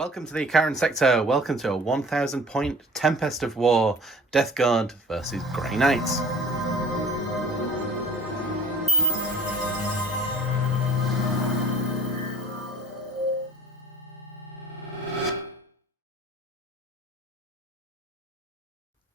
Welcome to the Icaran sector. Welcome to a 1,000 point Tempest of War, Death Guard versus Grey Knights.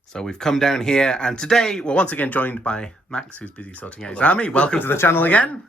So we've come down here, and today we're once again joined by Max, who's busy sorting out his army. Welcome to the channel again.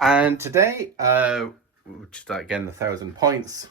And today, which is again the 1,000 points,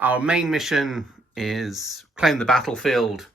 our main mission is claim the battlefield,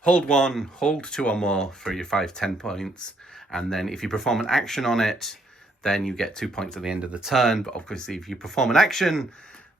hold 1, hold 2 or more for your 5-10 points, and then if you perform an action on it, then you get 2 points at the end of the turn. But obviously if you perform an action,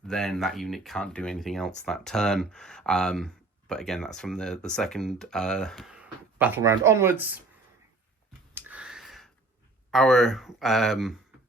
then that unit can't do anything else that turn. But again, that's from the second battle round onwards. Our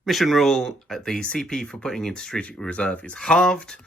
mission rule, the CP for putting into strategic reserve is halved.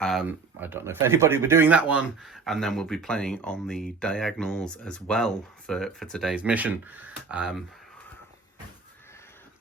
I don't know if anybody will be doing that one. And then we'll be playing on the diagonals as well for today's mission.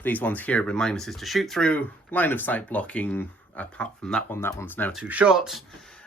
These ones here with minuses to shoot through, line of sight blocking, apart from that one's now too short.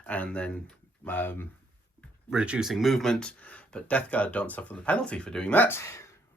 And then reducing movement, but Death Guard don't suffer the penalty for doing that.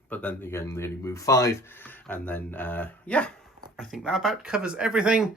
But then again, they only move 5. And then, yeah, I think that about covers everything.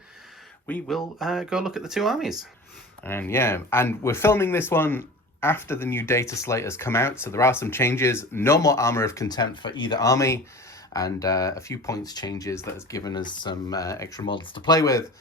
We will go look at the two armies. And yeah, and we're filming this one after the new data slate has come out, so there are some changes. No more Armor of Contempt for either army, and a few points changes that has given us some extra models to play with.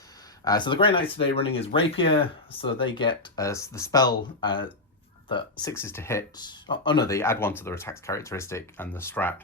So the Grey Knights today running as Rapier, so they get the spell that 6 is to hit. Oh no, they add 1 to their attack's characteristic, and the strat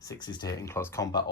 6 is to hit in close combat.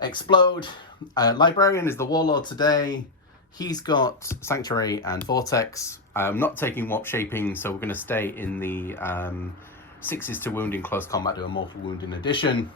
Explode. Librarian is the Warlord today. He's got Sanctuary and Vortex. Not taking Warp Shaping, so we're going to stay in the 6 to wound in close combat, do a mortal wound in addition.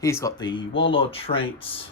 He's got the Warlord trait,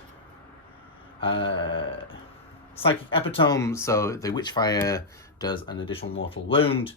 Psychic Epitome, so the Witchfire does an additional mortal wound.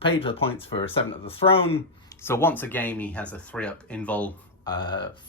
Paid the points for 7 at the Throne, so once a game he has a 3-up invul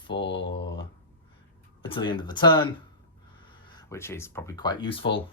for until the end of the turn, which is probably quite useful.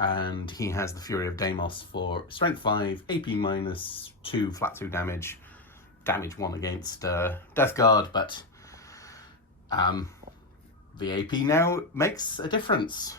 And he has the Fury of Deimos for strength 5, AP -2, flat 2 damage 1 against Death Guard, but the AP now makes a difference.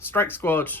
Strike Squad,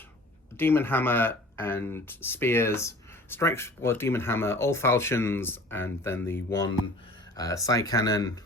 Demon Hammer and Spears. Strike Squad, Demon Hammer, all falchions, and then the 1 Psy Cannon.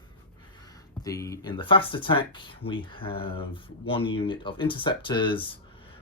In the fast attack, we have 1 unit of interceptors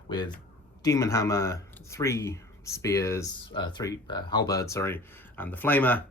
with Demon Hammer, 3 spears, 3 halberds, sorry, and the flamer.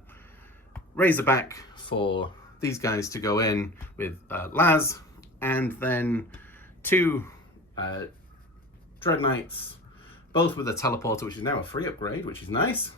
Razorback for these guys to go in with Laz, and then 2 Dread Knights, both with a teleporter, which is now a free upgrade, which is nice.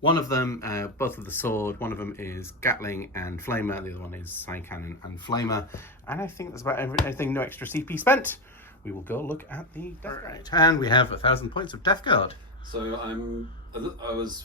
One of them, both with the sword, one of them is Gatling and Flamer, the other one is Psy Cannon and Flamer. And I think that's about everything, no extra CP spent. We will go look at the Death Guard. And we have 1,000 points of Death Guard. So I was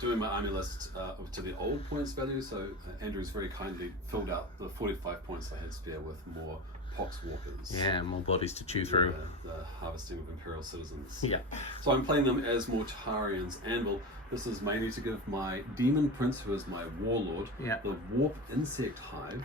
doing my army list to the old points value, so Andrew's very kindly filled out the 45 points I had spare with more Pox Walkers. Yeah, more bodies to chew through. The harvesting of Imperial citizens. Yeah. So I'm playing them as Mortarian's Anvil. This is mainly to give my Demon Prince, who is my Warlord, the Warp Insect Hive,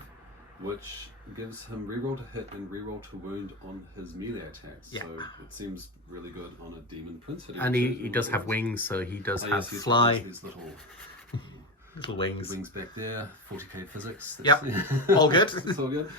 which gives him reroll to hit and reroll to wound on his melee attacks. Yeah. So it seems really good on a Demon Prince. And he does have wings, so he does have fly. These little wings. Wings back there, 40k physics. Yep, all good. It's all good.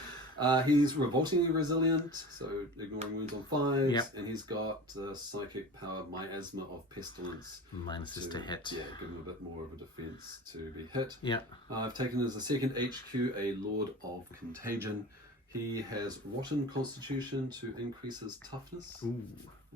He's revoltingly resilient, so ignoring wounds on 5s, and he's got psychic power, miasma of pestilence. Minuses to hit. Yeah, give him a bit more of a defense to be hit. Yeah. I've taken as a second HQ a Lord of Contagion. He has Rotten Constitution to increase his toughness. Ooh.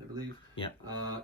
I believe. Yeah.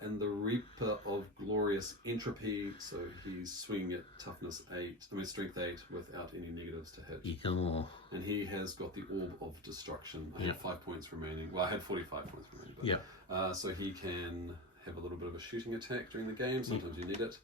And the Reaper of Glorious Entropy, so he's swinging at strength 8 without any negatives to hit. Equal. And he has got the Orb of Destruction. I have 5 points remaining. Well, I had 45 points remaining. But, so he can have a little bit of a shooting attack during the game. Sometimes you need it.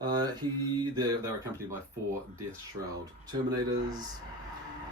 They're accompanied by 4 Death Shroud Terminators.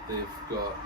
They've got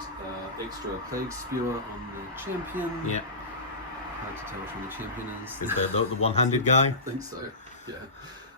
extra Plague Spewer on the champion. Yeah. to tell which one the champion is. Is the one-handed guy? I think so, yeah.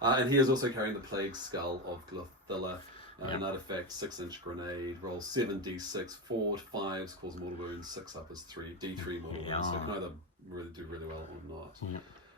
And he is also carrying the Plague Skull of Glorthilla, an artifact, 6-inch grenade, rolls 7d6, 4 5s, cause mortal wounds, 6 up is 3, d3 mortal wounds, so it can either really do really well or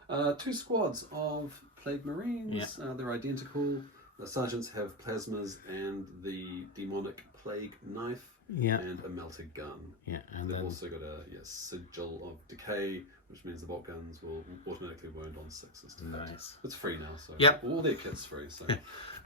not. 2 squads of Plague Marines, they're identical. The sergeants have plasmas and the demonic plague knife and a melted gun. And they've also got a sigil of decay, which means the bolt guns will automatically wound on 6s to hit. It's free now, so all their kit's free. So,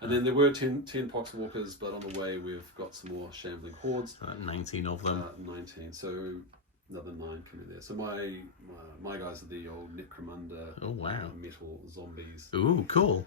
and then there were 10 poxwalkers, but on the way we've got some more shambling hordes. 19 of them. 19. So another 9 coming there. So my guys are the old Necromunda. Oh wow! Metal zombies. Ooh, cool.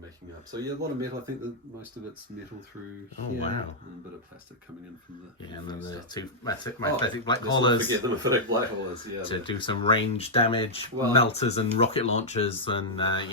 Making up. So yeah, a lot of metal. I think that most of it's metal through here. Oh wow. And a bit of plastic coming in from the and then the 2 magnetic black haulers. Forget the magnetic black haulers, to do some range damage, melters and rocket launchers, and I'll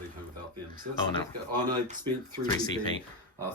leave home without them. So no. Oh no, I spent 3 CP.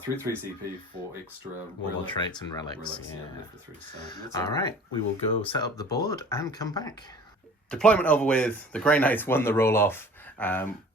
3 CP for extra warlord traits and relics. After 3. So all right, we will go set up the board and come back. Deployment over with. The Grey Knights won the roll off.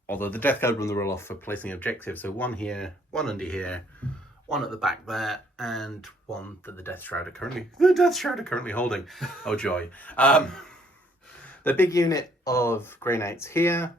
Although the Death Guard run the roll off for placing objectives, so 1 here, 1 under here, 1 at the back there, and 1 that the Death Shroud are currently holding. Oh joy! The big unit of Grey Knights here,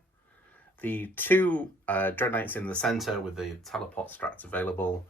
the 2 Dread Knights in the center with the teleport strats available,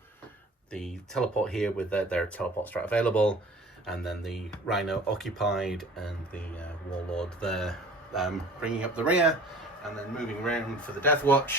the teleport here with their teleport strat available, and then the Rhino occupied and the Warlord there, bringing up the rear. And then moving around for the Death Guard.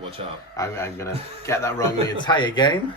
Watch out. I'm going to get that wrong the entire game.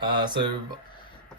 So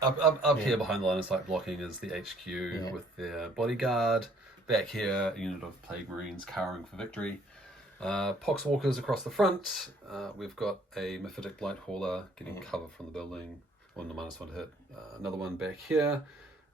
up here behind the line of sight blocking is the HQ with their bodyguard. Back here, a unit of Plague Marines cowering for victory. Poxwalkers across the front. We've got a Mephitic Blight Hauler getting cover from the building. On the -1 to hit. Another one back here.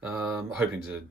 Hoping to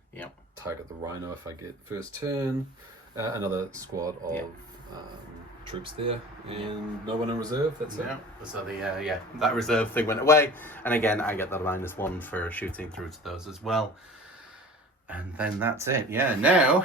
target the Rhino if I get first turn. Another squad of troops there, and no one in reserve. That's it. So that reserve thing went away, and again I get the -1 for shooting through to those as well. And then that's it. Now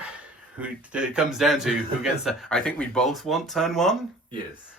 it comes down to who gets the. I think we both want turn 1. Yes.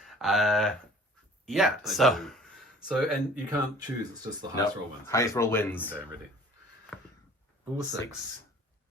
So and you can't choose. It's just the highest roll wins. Highest roll wins. Okay, I'm ready. Ooh, 6.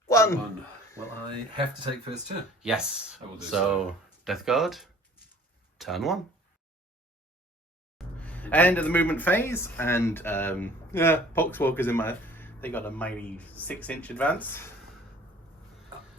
1. Well, I have to take first turn. Yes. I will do so. Death Guard, turn 1. End of the movement phase, and Poxwalkers in my. They got a mighty 6-inch advance.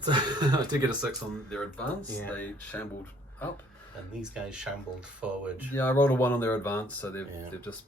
So I did get a 6 on their advance. They shambled up, and these guys shambled forward. Yeah, I rolled a 1 on their advance, so they've just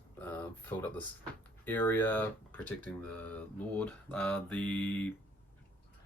filled up this area protecting the Lord. The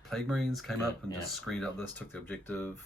Plague Marines came up and just screened up this, took the objective.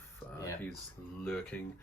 He's lurking.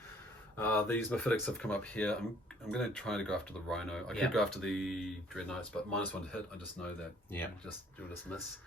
These Mephitics have come up here. I'm going to try to go after the Rhino. I could go after the Dread Knights, but -1 to hit. I just know that you'll just miss.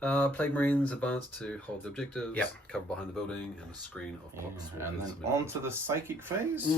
Plague Marines advance to hold the objectives, cover behind the building, and a screen of Pox. And then on to the Psychic phase.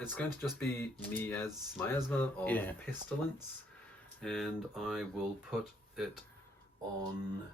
It's going to just be miasma of Pestilence, and I will put it on.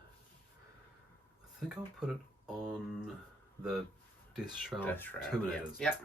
I think I'll put it on the Death Shroud Terminators. Yep.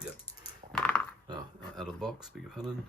Oh, out of the box, beg your pardon.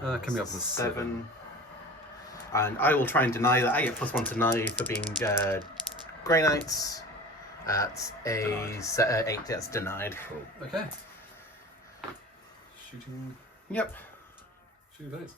Coming up with 7. And I will try and deny that. I get +1 to deny for being Grey Knights. That's a 8. That's denied. Cool. Okay. Shooting. Yep. Shooting phase.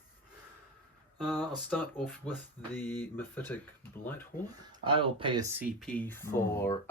I'll start off with the Mephitic Blight Hauler. I'll pay a CP for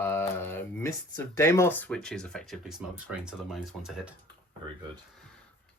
Mists of Deimos, which is effectively smokescreen, so the -1 to hit. Very good.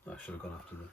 I should have gone after the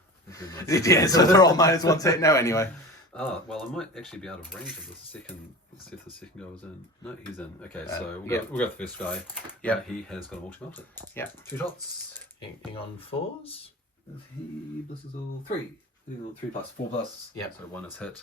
Yeah, so they're all -1 to hit now anyway. Well, I might actually be out of range of the second. Let's see if the second guy was in. No, he's in. Okay, so we'll go with the first guy. Yeah, he has got a multi-melted. Yeah. 2 shots. Inking on 4s. This is all 3. 3 plus, 4 plus. Yeah. So 1 is hit.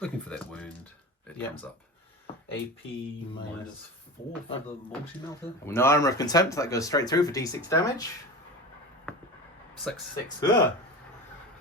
Looking for that wound. It comes up. AP -4 for the multi-melter. No Armor of Contempt. That goes straight through for D6 damage. 6.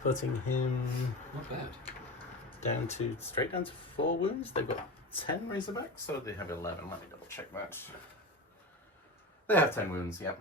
Putting him not bad. straight down to 4 wounds. They've got 10 Razorbacks, so they have 11. Let me double check that. They have 10 wounds, yep.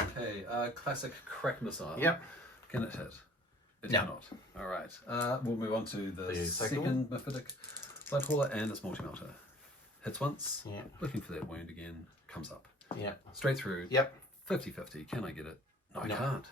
Okay, classic crack missile. Yep. Can it hit? It No. cannot. Alright, we'll move on to the second second Mephitic Light Hauler and its multi-melter. Hits once, Yeah. looking for that wound again, comes up. Yep. Straight through. Yep. 50-50. Can I get it? No, I No. can't.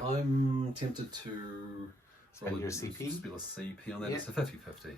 I'm tempted to Spend your CP? Spill a CP on that. Yeah. It's a 50-50.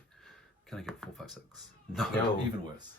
Can I get 4, 5, 6? No, No. even worse.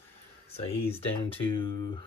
So he's down to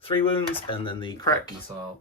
3 wounds, and then the crack Missile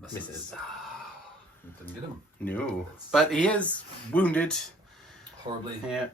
misses. Didn't get him. No. But he is wounded. Horribly. Yeah.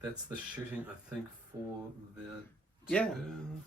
That's the shooting, I think, for the Yeah. turn.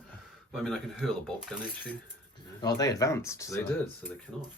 Well, I mean, I can hurl a bolt gun at you. Well, they advanced. So they did, so they cannot.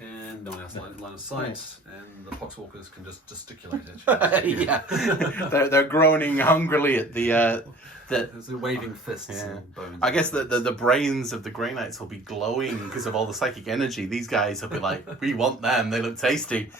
And no one else line of sight, and the poxwalkers can just gesticulate at you. Yeah. they're groaning hungrily at the They're waving fists and bones. I guess the brains of the Grey Knights will be glowing because of all the psychic energy. These guys will be like, we want them. They look tasty.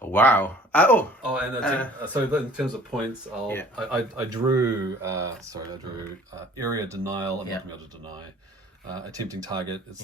Wow. So in terms of points, I drew area denial and not to deny. Attempting target is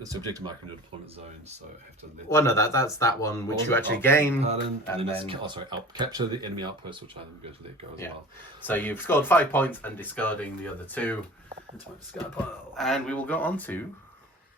it's the objective marker in the deployment zone, so I have to. Well, no, that's that one which you actually gain. Pardon, and then capture the enemy outpost, which I then go to let go as well. So you've scored 5 points and discarding the other 2. Into my discard pile. And we will go on to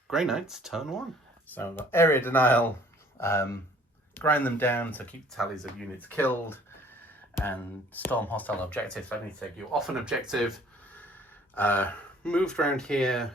Grey Knights turn 1. So we've got area denial, grind them down to keep tallies of units killed, and storm hostile objectives. I need to take you off an objective. Moved around here.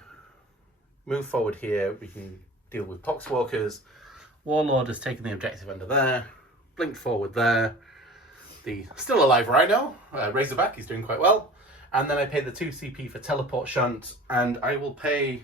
Move forward here, we can deal with Poxwalkers. Warlord has taken the objective under there. Blinked forward there. The still alive Rhino, Razorback, is doing quite well. And then I pay the 2 CP for Teleport Shunt, and I will pay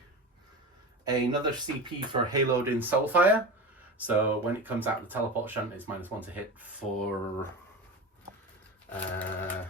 another CP for Haloed in Soulfire. So when it comes out, the Teleport Shunt is -1 to hit for... To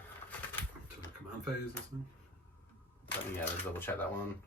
the command phase or something? Let's double check that one.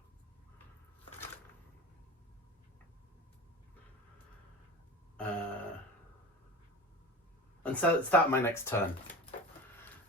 And so start my next turn.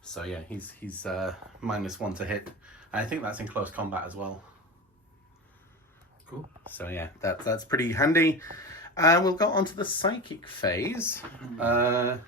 So yeah, he's -1 to hit. And I think that's in close combat as well. Cool. So yeah, that's pretty handy. We'll go on to the psychic phase. The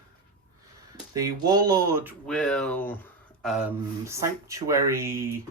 warlord will sanctuary.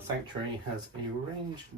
Sanctuary has a range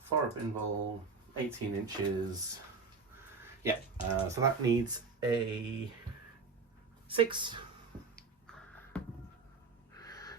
far up invul, 18 inches. Yeah, so that needs a 6.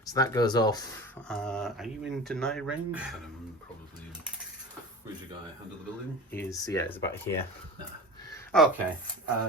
So that goes off. Are you in deny range? Probably. Where's your guy? Under the building? It's about here. Nah. Okay,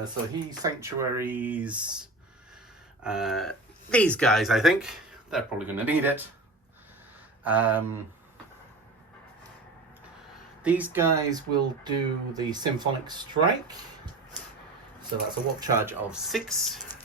so he sanctuaries these guys, I think. They're probably going to need it. These guys will do the Symphonic Strike. So that's a warp charge of 6.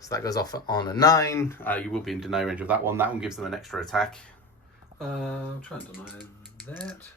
So that goes off on a 9. You will be in deny range of that one. That one gives them an extra attack. Try and deny that.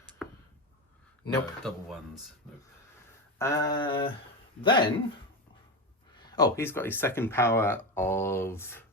Nope. No, double ones. Nope. Then... Oh, he's got his second power of...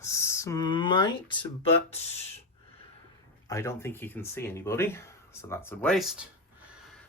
Smite, but... I don't think he can see anybody, so that's a waste.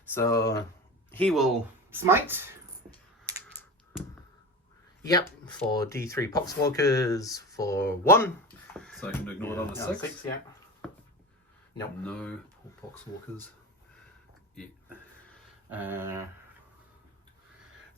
So he will smite. Yep, for D3 Poxwalkers for 1. So I can ignore it on a 6. Yeah. Nope. No poor Poxwalkers. Yeah.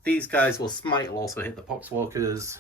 These guys will smite, will also hit the Poxwalkers.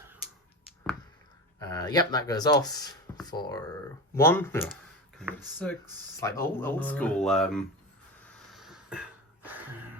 Yep, that goes off for 1. Yeah. Can I get a 6? It's like old school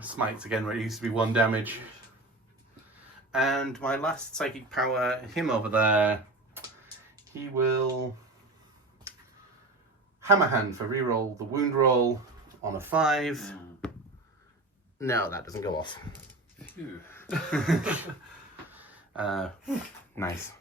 smites again, where it used to be 1 damage. And my last psychic power, him over there, he will Hammer Hand for reroll the wound roll on a 5. No, that doesn't go off. Phew. Nice.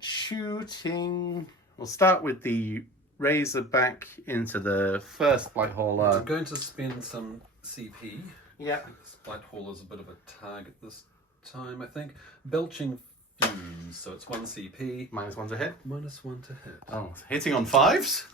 Shooting. We'll start with the Razorback into the first Blight Hauler. I'm going to spend some CP Yeah. This Blight Hauler's a bit of a target this time, I think. Belching Fumes, so it's 1 CP. -1 to hit. -1 to hit. Oh, hitting on 5s.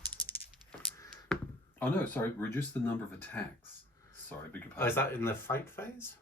Oh no, sorry, reduce the number of attacks. Sorry, beg your pardon. Oh, is that in the fight phase?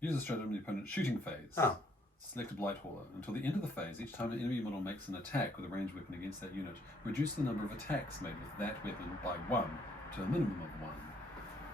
Use a strategy in the opponent's shooting phase. Oh. Select a Blight Hauler. Until the end of the phase, each time an enemy model makes an attack with a ranged weapon against that unit, reduce the number of attacks made with that weapon by 1 to a minimum of 1.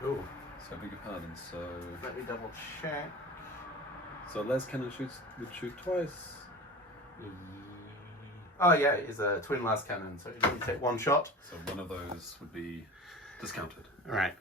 Oh. So beg your pardon, so... Let me double check. So las cannon would shoot twice. Oh yeah, it is a twin las cannon, so you take 1 shot. So one of those would be discounted. Right.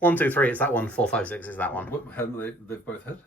1, 2, 3 is that one. 4, 5, 6 is that one. Haven't they've both hit?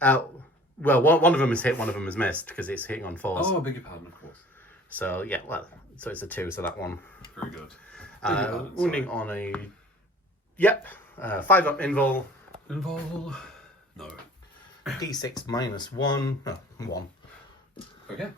Well, one of them is hit, one of them is missed because it's hitting on 4s. Oh, I beg your pardon, of course. So yeah, well, so it's a 2, so that one. Very good. Wounding on a... Yep. 5 up invul. Invul. No. D6 -1. No, 1. Okay.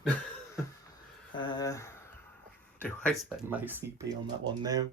Do I spend my CP on that one now?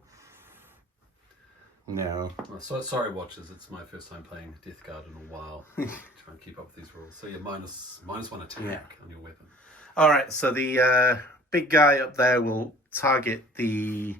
No. Well, so, sorry, watchers. It's my first time playing Death Guard in a while. Trying to keep up with these rules. So yeah, -1 attack on your weapon. All right. So the big guy up there will target the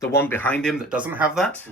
one behind him that doesn't have that.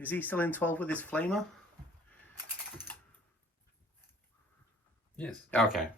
Is he still in 12 with his flamer? Yes. Okay.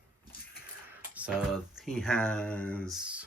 So he has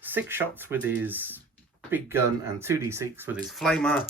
6 shots with his big gun and 2d6 with his flamer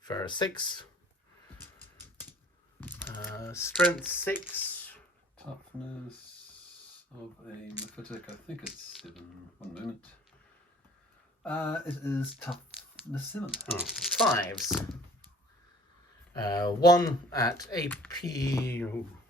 for a 6. Strength 6. Toughness of a Mephitic. I think it's 7. 1 moment. It is toughness 7. Oh, 5s. 1 at AP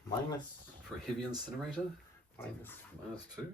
minus. For a heavy incinerator? -2?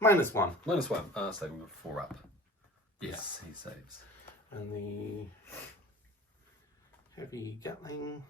-1. -1. Saving of 4 up. Yes, he saves. And the heavy gatling.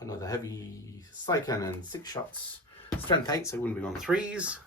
Oh no, the heavy side cannon, 6 shots. Strength 8, so it wouldn't be on 3s.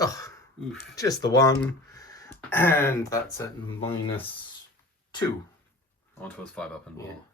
Oh, just the 1. And that's at -2. Onto his 5 up and more.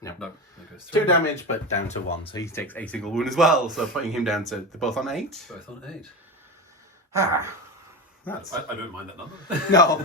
No. No, that goes 3. 2 damage, but down to 1. So he takes a single wound as well. So putting him down to both on 8. Both on 8. Ah, that's... I don't mind that number. No.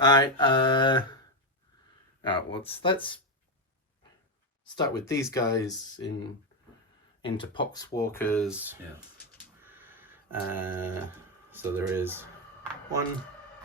Alright, let's start with these guys into Poxwalkers. Yeah. So there is 1,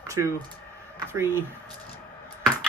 2, 3.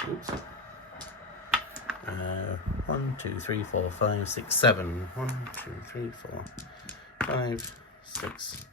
Oops. 1, 2, 3, 4, 5, 6, 7. 1, 2, 3, 4, 5, 6,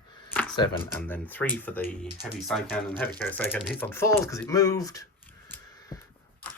7, and then 3 for the heavy side cannon. Heavy side cannon hits on 4s because it moved,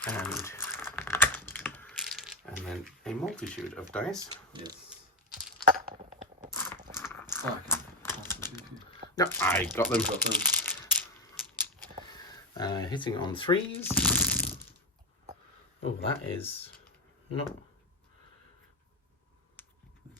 and then a multitude of dice. Yes. Oh, okay. No, I got them. Got them. Hitting on 3s. Oh, that is not.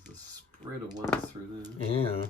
There's a spread of 1s through there. Yeah.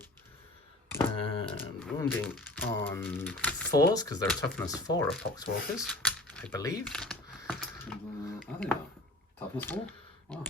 Wounding on 4s because they're toughness 4 of Poxwalkers, I believe. Are they now? Toughness 4? Wow.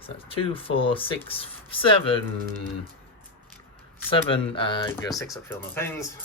So that's 2, 4, 6, 7. 7. You've got 6 up, feel no pains.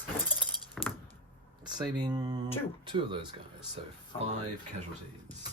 Saving 2 of those guys, so 5 casualties.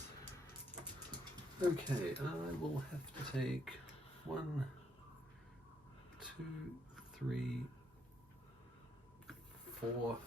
Okay, I will have to take 1, 2, 3, 4.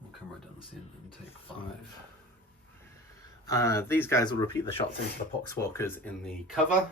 We'll come right down the end and take 5. These guys will repeat the shots into the Poxwalkers in the cover.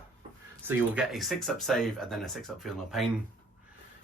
So you will get a 6-up save and then a 6-up feel no pain.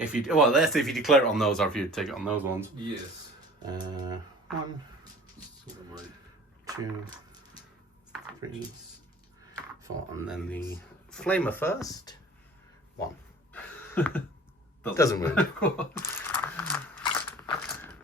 If you let's see if you declare it on those or if you take it on those ones. Yes. 1, 2, 3, 4, and then the flamer first. 1. Doesn't move.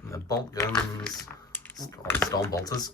And the bolt guns, storm bolters.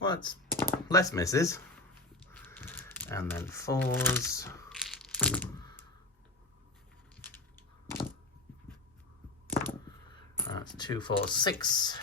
Well, it's less misses. And then 4s. That's 2, 4, 6.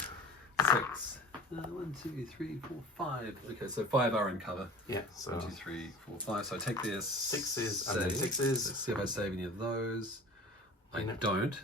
6. 1, 2, 3, 4, 5. Okay, so 5 are in cover. Yeah, so 1, 2, 3, 4, 5. So I take their 6s and then 6s. Let's see if I save any of those. I don't.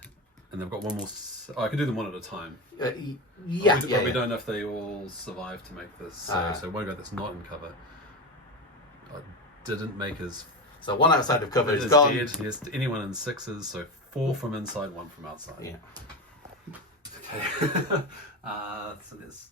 And they've got one more. I can do them one at a time. Yeah, but we don't know if they all survive to make this. So one guy that's not in cover. I didn't make his. So one outside of cover is gone. Dead. Yes, anyone in 6s. So 4 from inside, 1 from outside. Yeah. Okay. So there's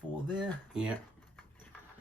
4 there. Yeah.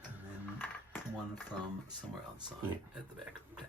And then 1 from somewhere outside at the back. Okay.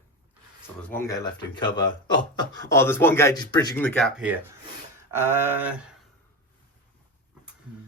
So there's one guy left in cover. Oh, there's one guy just bridging the gap here.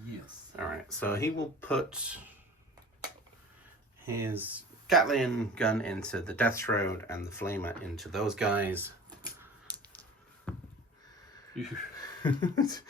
Yes. All right. So he will put his Gatling gun into the Death Shroud and the Flamer into those guys. It's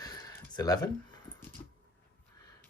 11.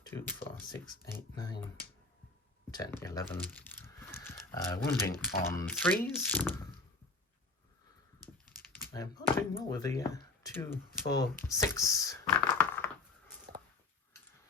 2, 4, 6, 8, 9, 10, 11. Wounding on 3s. I'm not doing well with the 2, 4, 6.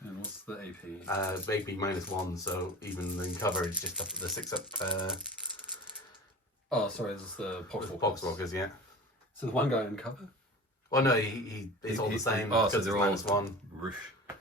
And what's the AP? AP -1, so even in cover, it's just up the 6 up. Oh, sorry, this is the Poxwalkers. Poxwalkers, yeah. So the one guy in cover? Well, no, it's all the same. Oh, so they're all -1. Roosh. So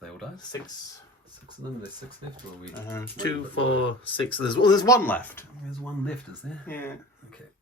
they all died? 6. 6 of them. There's 6 left, or are we? 2, 4, 6. There's 1 left. There's 1 left, is there? Yeah. Okay.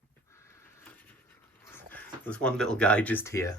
There's one little guy just here.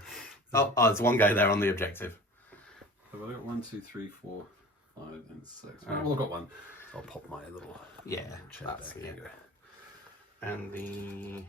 Oh, there's one guy there on the objective. So we've got 1, 2, 3, 4, 5, and 6. Well, I've got 1. I'll pop my little chat that's back. it. And the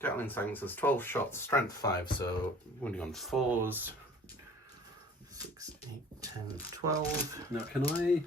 Gatling Sighting says 12 shots, strength 5, so wounding on 4s. 6, 8, 10, 12. Now, can I?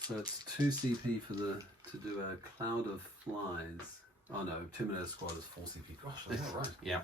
So it's 2 CP for to do a cloud of flies. Oh no, Terminator Squad is 4 CP. Gosh, is that right? Yeah.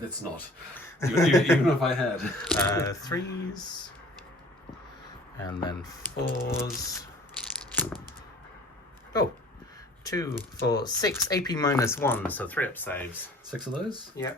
It's not. Even if I had. 3s. And then 4s. Oh, 2, 4, 6. AP -1, so 3 up saves. 6 of those? Yeah.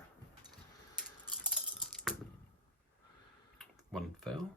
1 fail?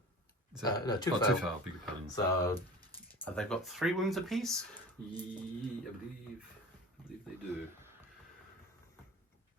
Is No, 2 fail. fail. 2 fail, beg your pardon. So they've got 3 wounds apiece. I believe they do.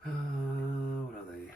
What are they?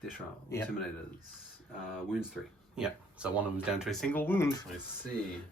Dishral, Intimidators. Wounds 3. Yeah, so one of them's down to a single wound. I see.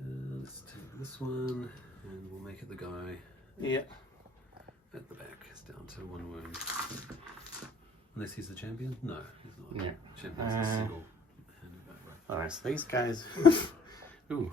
Let's take this one, and we'll make it the guy at the back. It's down to 1 wound. Unless he's the champion? No, he's not. Yeah. Champion's a single. Alright, so these guys... Ooh.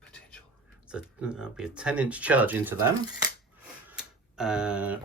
Potential. So that'll be a 10-inch charge into them.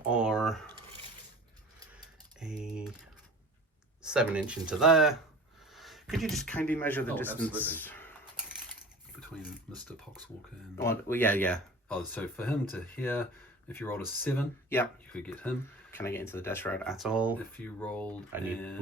Or a 7-inch into there. Could you just kindly measure the distance? Absolutely. Between Mr. Poxwalker and... Well, yeah. Oh, so for him to here, if you rolled a 7, you could get him. Can I get into the Death Shroud at all? If you rolled I need a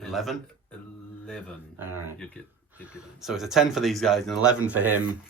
11. 11. Alright. You'd get him. So it's a 10 for these guys, an 11 for him,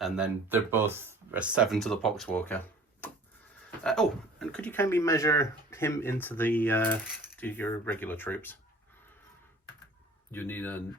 and then they're both a 7 to the Poxwalker. And could you kindly measure him into the to your regular troops? You need a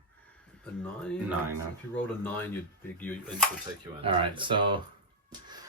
9? 9, no. If you rolled a 9, it would take you in. Alright, so...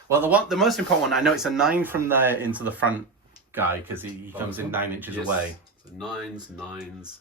Well, the most important one, I know it's a 9 from there into the front guy, because he comes in 9 inches away. So 9s,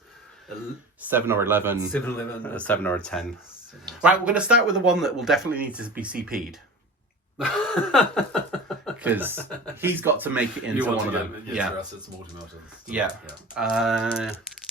7 or 11. 7, 11. A 7 or a 10. Right, we're going to start with the one that will definitely need to be CP'd. Because he's got to make it into one of them. For us, it's multi-melters. Yeah.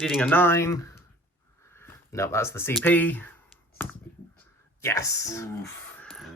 Needing a 9. Nope, that's the CP. Yes. Oof.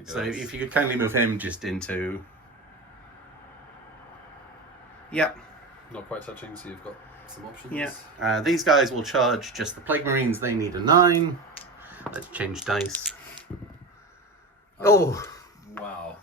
So if you could kindly move him just into... Yep. Not quite touching, so you've got some options. Yeah. These guys will charge just the Plague Marines. They need a 9. Let's change dice. Oh! Wow.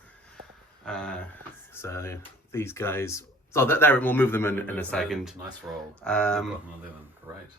So these guys... So there, we'll move them in a second. Nice roll. Got an 11. Great.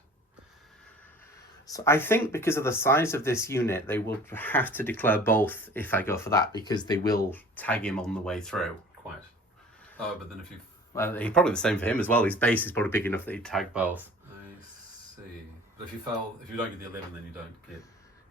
So I think because of the size of this unit, they will have to declare both if I go for that, because they will tag him on the way through. Quite. Oh, but then if you... Well, he's probably the same for him as well. His base is probably big enough that he'd tag both. I see. But if you don't get the 11, then you don't get...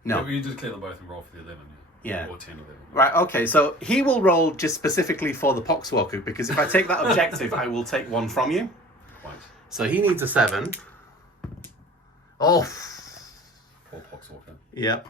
No. You just clear them both and roll for the 11. Yeah. Or 10, 11. Right, okay, so he will roll just specifically for the Poxwalker, because if I take that objective, I will take one from you. Quite. So he needs a 7. Oh. Poor Poxwalker. Yep.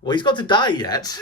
Well, he's got to die yet.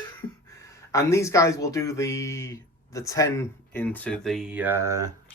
And these guys will do the 10 into the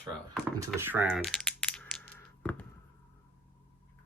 Shroud. Into the shroud.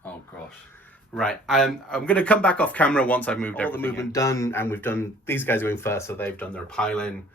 Oh gosh. Right. I'm going to come back off camera once I've moved all the movement done, and we've done these guys are going first, so they've done their piling,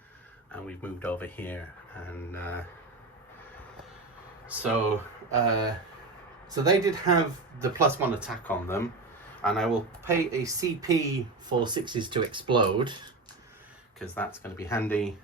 and we've moved over here, and so they did have the +1 attack on them, and I will pay a CP for 6s to explode, because that's going to be handy.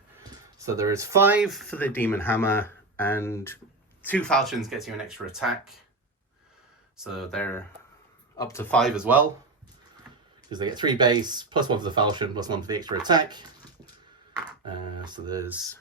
So there is 5 for the Demon Hammer, and 2 falchions gets you an extra attack. So they're up to 5 as well, because they get 3 base, +1 for the falchion, +1 for the extra attack. So there's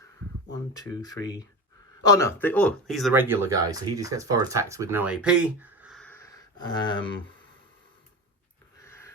1, 2, 3. Oh no, he's the regular guy, so he just gets 4 attacks with no AP.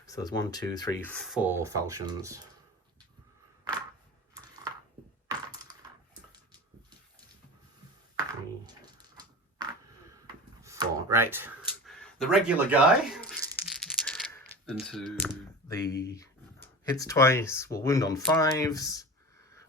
So there's 1, 2, 3, 4 falchions. 3, 4. Right. The regular guy into the hits twice, will wound on 5s.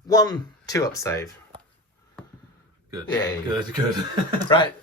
1 2-up save. Good. Yay. Good. Right.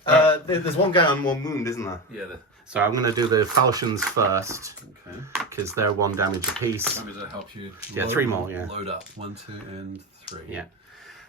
There's one guy on 1 wound, isn't there? Yeah. So I'm going to do the falchions first. Okay. Because they're 1 damage apiece. Want me to help you? Yeah, 3 more. Yeah. Load up. 1, 2, and 3. Yeah.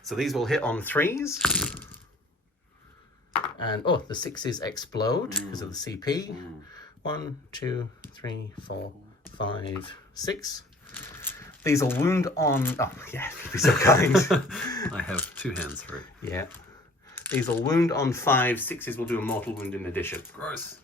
So these will hit on 3s. And the 6s explode because of the CP. 1, 2, 3, 4, 5, 6. These will wound on... Oh, yeah, be so kind. I have 2 hands free. Yeah. These will wound on 5. 6s will do a mortal wound in addition. Gross.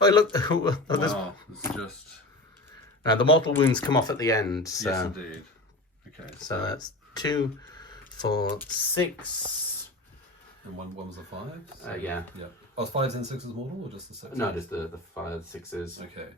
Oh, look. Wow, it's just... The mortal wounds come off at the end. So. Yes, indeed. Okay. So that's 2, 4, 6. And one was a 5? So, yeah. Yeah. Oh, 5s and 6s mortal, or just the 6? No, just the 5, 6s. Okay.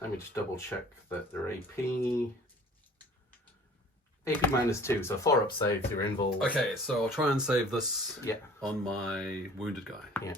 Let me just double check that they're AP. AP -2, so 4-up save if you're involved. Okay, so I'll try and save this Yeah. on my wounded guy. Yeah.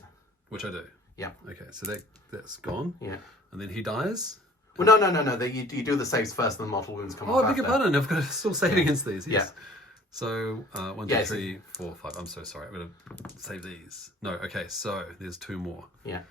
Which I do. Yeah. Okay, so that's gone. Yeah. And then he dies. Well, no. You do the saves first, and the mortal wounds come off. Oh, I beg your pardon. I've got to still save against these. Yes. Yeah. So 1, 2, 3, 4, 5. I'm so sorry. I'm going to save these. No. Okay. So there's 2 more. Yeah.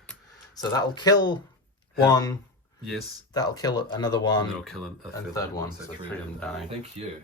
So that'll kill 1. Yes. That'll kill another 1. And it'll kill a third one. So So 3 3 of them die. Thank you.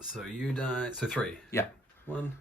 So you die. So 3. Yeah. 1.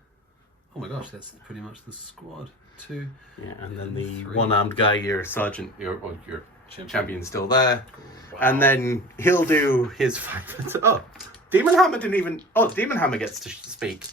Oh my gosh, that's pretty much the squad. 2. Yeah, and then the 3. 1-armed guy, your sergeant, your champion's still there. Wow. And then he'll do his 5. Oh, Demon Hammer didn't even... Oh, Demon Hammer gets to speak.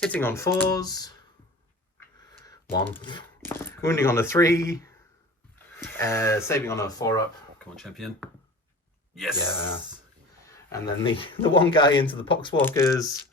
Hitting on 4s. 1. Wounding on a 3. Saving on a 4-up. Come on, champion. Yes. Yeah. And then the one guy into the Poxwalkers.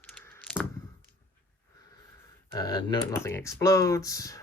No, nothing explodes.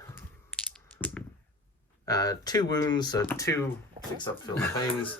2 wounds, so 2 picks up Phil Pains.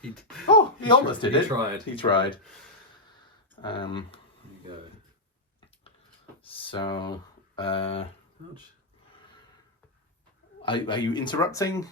he almost did it. He tried. There you go. So, Ouch. are you interrupting?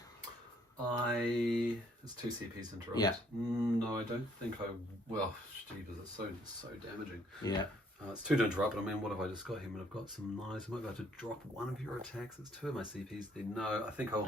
There's 2 CPs interrupt. Yeah. No, I don't think I... Well, jeepers, it's so damaging. Yeah. It's 2 to interrupt, but I mean, what have I just got him? And I've got some knives. I might be able to drop 1 of your attacks. It's 2 of my CPs. Then no, I think I'll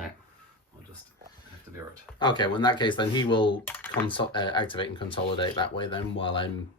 just have to bear it. Okay, well in that case, then he will activate and consolidate that way then, while I'm...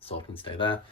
Salt and stay there.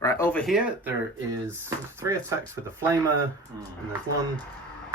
Right, over here there is 3 attacks with the flamer, and there's 1,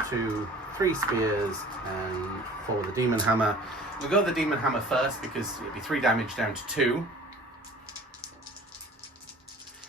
2, 3 spears, and 4 with the demon hammer. We'll go with the demon hammer first because it'll be 3 damage down to 2.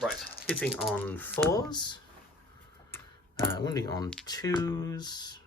Right. Hitting on 4s, wounding on 2s.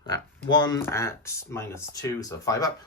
1 at -2, so 5 up.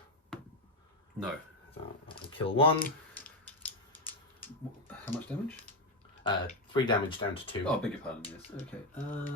No. So I'll kill 1. How much damage? 3 damage down to 2. Oh, beg your pardon, yes. Okay,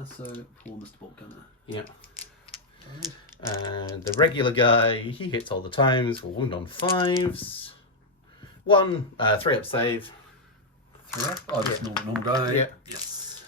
so for Mr. Bolt Gunner. Yeah. Right. And the regular guy, he hits all the times. We'll wound on 5s. 1, 3 up save. 3 up? Oh, just normal guy. Yeah. Yes.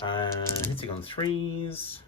Hitting on 3s.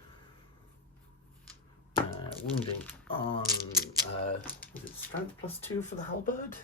Wounding on, is it strength +2 for the halberd?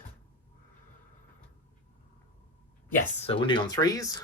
Yes, so wounding on 3s.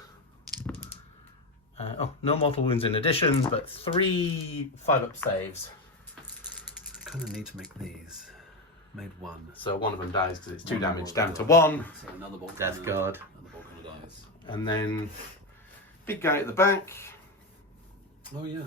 No mortal wounds in addition, but 3 5-up saves. I kind of need to make these. Made 1. So one of them dies because it's 2 damage more down to dies. 1. So another Bolt Death Gunner. guard. Another Bolt Gunner dies. And then big guy at the back, Oh, yeah.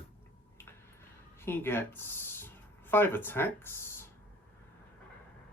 he gets 5 attacks.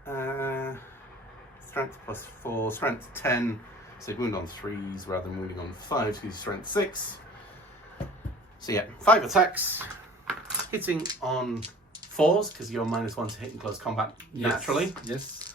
Strength +4, strength 10. So he'd wound on 3s rather than wounding on 5s because he's strength 6. So yeah, 5 attacks. Hitting on 4s because you're -1 to hit in close combat naturally. Yes.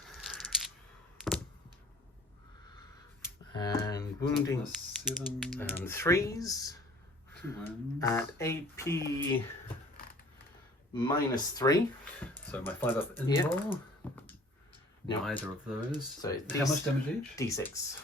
And wounding +7. on 3s 2 wounds. at AP -3. So my 5 up Yeah. invul. No. Neither of those. So how much damage each? D6.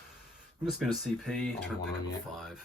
I'm just going to CP. Oh, Try and one pick on up you. a 5.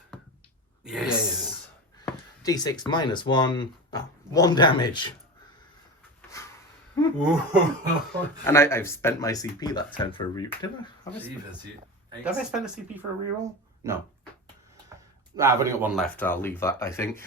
Yes. D6 -1. 1 damage. And I've spent my CP that turn for a reroll. Did I? Have I spent a CP for a reroll? No. I've only got 1 left. I'll leave that, I think.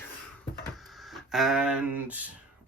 And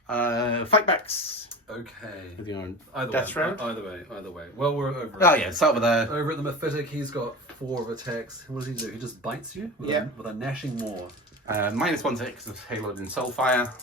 fightbacks. Okay. With your Either death way. shroud. Either way. Well, we're over. Oh yeah, start with a. Over at the Mephitic, he's got 4 of attacks. What does he do? He just bites you with, with a gnashing maw. -1 to hit because of Haloed in Soulfire.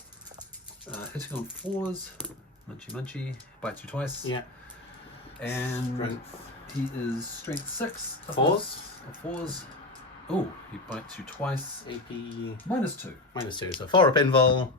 Hitting on 4s. Munchy. Bites you twice. Yeah. And Strength. he is strength 6. 4s. 4s. Oh, he bites you twice. AP -2. -2. So 4 up invul.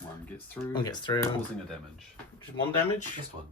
1 gets through. 1 gets through. Causing a damage. Just 1 damage. Just 1.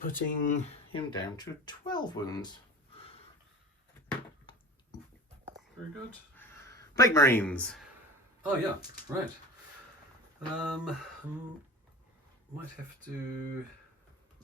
Putting him down to 12 wounds. Very good. Plague Marines. Oh yeah, right. Might have to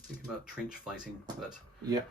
think about trench fighting, but Yeah.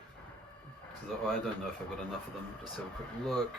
I don't know if I've got enough of them. Just have a quick look.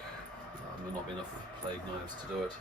There not be enough plague knives to do it.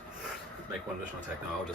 Make 1 additional attack. No, I'll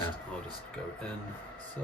just go in. So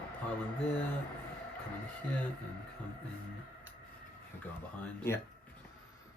I'll pile in there, come in here, and come in. He'll go on behind. Yeah.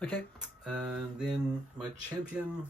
Okay, and then my champion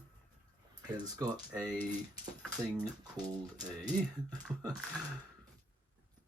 has got a thing called a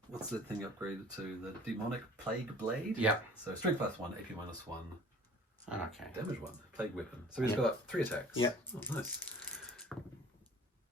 what's that thing upgraded to? The demonic plague blade. Yeah. So strength +1, AP -1. Okay. Damage 1, plague weapon. So he's got 3 attacks. Yeah. Oh, nice.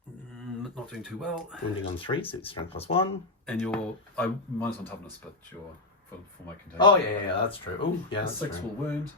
Not doing too well. Wounding on 3, so it's strength +1. And you're -1 toughness, but you're for my contagion. Oh yeah, that's true. Oh yeah, that's 6 true. will wound.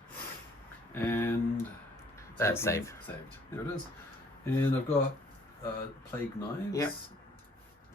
And That's saved. Saved. There it is. And I've got plague knives. Yep.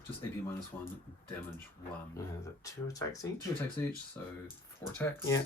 Just AP -1, damage 1. Is it 2 attacks each? 2 attacks each, so 4 attacks. Yeah.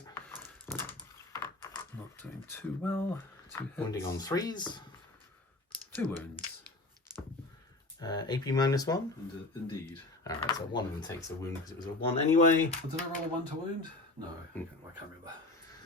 Not doing too well. 2 hits. Wounding on 3s. 2 wounds. AP -1. Indeed. Alright, so 1 of them takes a wound because it was a 1 anyway. Did I roll a 1 to wound? No, I can't remember.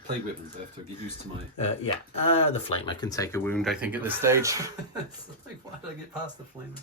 Plague weapons, I have to get used to my... Yeah. The Flamer can take a wound, I think, at this stage. It's like, why did I get past the flame?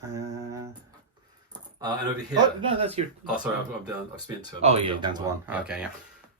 And over here... Oh, no, that's your... Oh, sorry, I'm down. I've spent 2. Oh, yeah, down to 1. Yeah. Okay, yeah.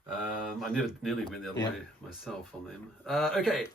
I nearly went the other way myself on them. Okay,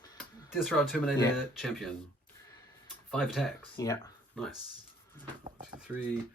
Disrod Terminator champion. 5 attacks. Yeah. Nice. 1, 2, 3,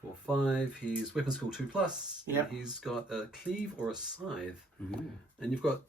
4, 5. He's weapon skill 2+. Yeah. He's got a cleave or a scythe. Ooh. And you've got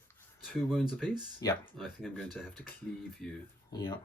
2 wounds apiece. Yep. I think I'm going to have to cleave you. Yep.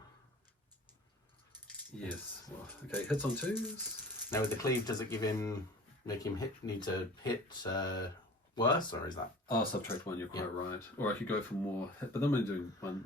Yes. Well, okay, hits on 2s. Now with the cleave, does it make him need to hit worse, or is that? Oh, subtract 1. You're quite right. Or I could go for more hit, but then I'm doing one.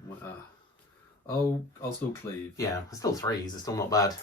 I'll still cleave. Yeah, it's still 3s. It's still not bad.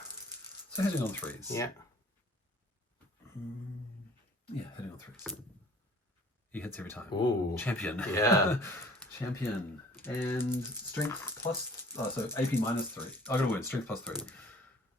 So hitting on 3s. Yeah. Yeah, hitting on 3s. He hits every time. Ooh. Champion. Yeah. Champion. And strength plus. So AP minus 3. I got a word. Strength plus 3.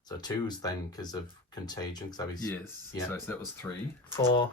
So 2s then because of contagion. Cause that was, yes. Yeah. So that was 3. 4.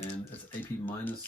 And it's AP minus.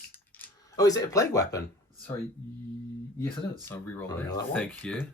Oh, is it a plague weapon? Sorry. Yes, it is. I'll reroll that. That one. Thank you.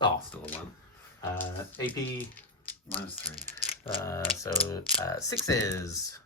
Oh, Still a 1. AP Minus 3. So 6s.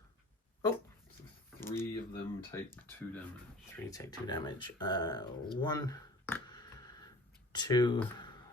Oh. 3 of them take 2 damage. 3 take 2 damage. 1, 2.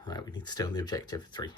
Right, we need to stay on the objective. 3.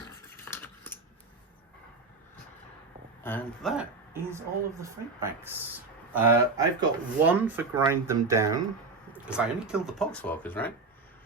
And that is all of the fight backs. I've got 1 for grind them down because I only killed the poxwalkers, right?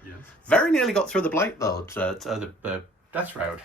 Yes. Very nearly got through the blight though, the death shroud.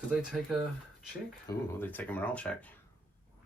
Do they take a check? Ooh, they take a morale check.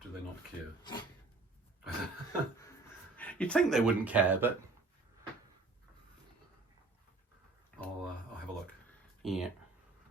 Do they not care? You'd think they wouldn't care, but I'll have a look. yeah.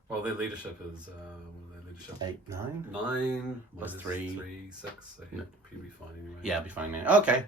Well, their leadership is what are their leadership? 8, 9. 9 Plus minus 3. 3, 6. So he'll be fine anyway. Yeah, I'll be fine now. Okay.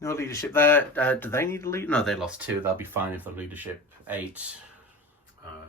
No leadership there. Do they need a lead? No, they lost 2. They'll be fine if the leadership 8.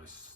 This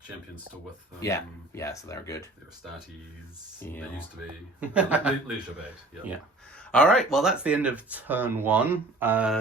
champion's still with them. Yeah, so they're good. They're Astartes. Yeah. They used to be. Leadership 8. Yeah. All right, well, that's the end of turn 1.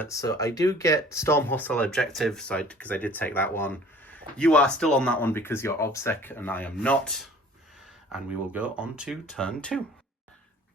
So I do get Storm Hostile Objective, because I did take that one. You are still on that one because you're OBSEC and I am not. And we will go on to turn 2.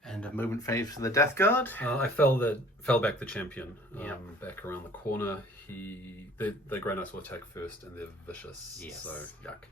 And a movement phase for the Death Guard. I fell back the champion. Yeah. Back around the corner. The Grey Knights will attack first, and they're vicious. Yes. So yuck.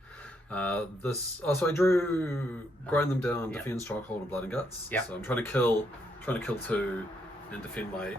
So I drew grind them down, defend stronghold and blood and guts. Yeah. So I'm trying to kill 2 and defend my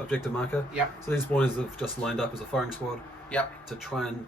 objective marker. Yeah. So these boys have just lined up as a firing squad. Yep. To try and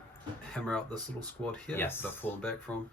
hammer out this little squad here. Yes. That I've fallen back from.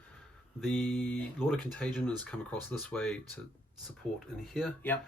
The Lord of Contagion has come across this way to support in here. Yep.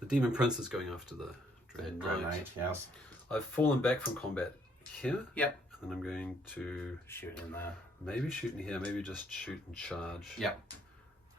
The Demon Prince is going after the Dread Dread Knight. Knight, yes. I've fallen back from combat here. Yep. And then I'm going to Shoot in there. maybe shoot in here, maybe just shoot and charge. Yep.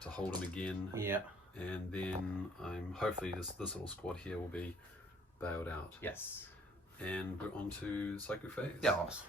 To hold him again. Yep. And then I'm hopefully this little squad here will be bailed out. Yes. And we're on to Psychic Phase. Yes.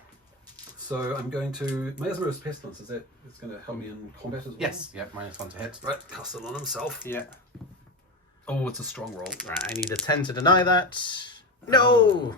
So I'm going to Miasma's Pestilence. It's going to help me in combat as well? Yes. Yep. -1 to hit. Right, cast it on himself. Yeah. Oh, it's a strong roll. Right. I need a 10 to deny that. No.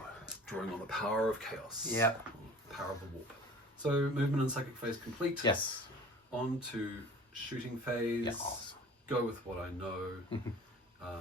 Drawing on the power of chaos. Yep. Power of the warp. So movement and Psychic Phase complete. Yes. On to shooting phase. Yes. Go with what I know.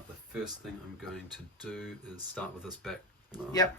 The first thing I'm going to do is start with this back. Yep.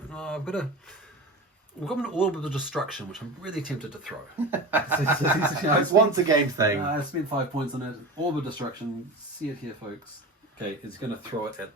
We've got an orb of destruction, which I'm really tempted to throw. It's once a game thing. I spent 5 points on it. Orb of destruction. See it here, folks. Okay, it's going to throw it at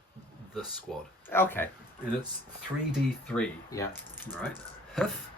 this squad. Okay. And it's 3d3. Yeah. All right. Hif.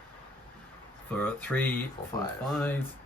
For 3, 4, 5.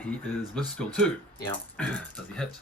He is with skill 2. Yeah. Does he hit?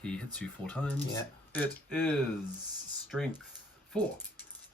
He hits you 4 times. Yeah. It is strength 4.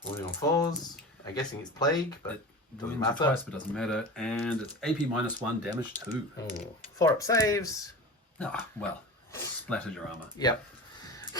Only on 4s. I'm guessing it's plague, but It doesn't wins matter. twice, but doesn't matter. And it's AP -1, damage 2. Oh. 4 up saves. Ah, well, splattered your armor. Yep.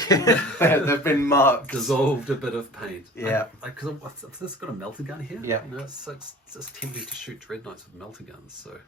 They've been marked. Dissolved a bit of paint. Yeah. Because I've this got a melter gun here. Yeah. You know, it's just tempting to shoot Dread Knights with melter guns. So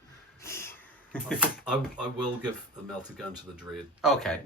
I will give a melter gun to the Dread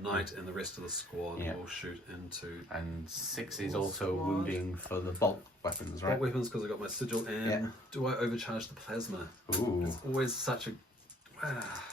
Knight, and the rest of the squad will shoot into. And 6 is also wounding for the bolt weapons, right? Bolt weapons because I got my sigil. And do I overcharge the plasma? Ooh. It's always such a.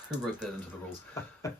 Who wrote that into the rules?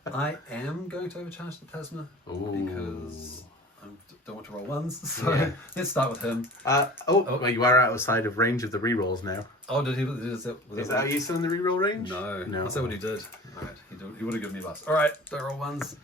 I am going to overcharge the plasma because I don't want to roll 1s. So let's start with him. Well, you are outside of range of the rerolls now. Oh, did he? Is that how you still in the reroll range? No. No. That's not what he did. Alright, he would have given me a bus. Alright, don't roll 1s.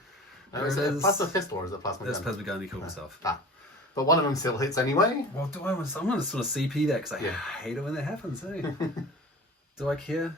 Is it a plasma pistol or is it a plasma That's gun? plasma gun, he killed himself. But one of them still hits anyway. Well, do I want someone to sort of CP that? Because I hate it when that happens, eh? Do I care?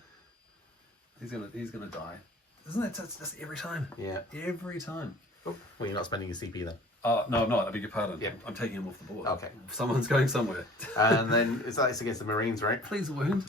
He's gonna die. Isn't that just every time? Yeah. Every time. Oh, well, you're not spending your CP then. No, I'm not. I beg your pardon. Yeah. I'm taking him off the board. Okay. Someone's going somewhere. And then it's against the Marines, right? Please wound.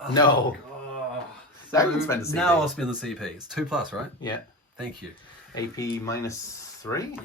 Oh, No. Oh. Now you can spend the CP. Now I'll spend the CP. It's 2+, right? Yeah. Thank you. AP -3. Yeah.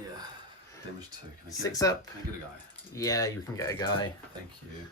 Damage 2. Can I get 6 up. Can I get a guy? Yeah, you can get a guy. Thank you.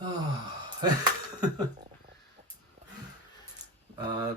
Oh.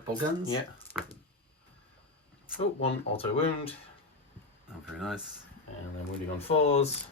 Ball guns? Yeah. Oh, 1 auto wound. Oh, very nice. And then wounding on 4s.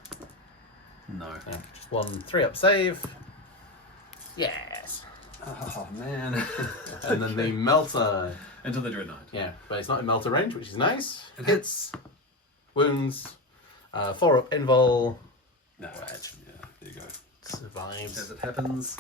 No. Just 1 3-up save. Yes. Oh, man. And then the melter. Into the Dread Knight. Yeah, but it's not in melter range, which is nice. It hits. Wounds. 4-up invul. No. Yeah, there you go. Survives. As it happens.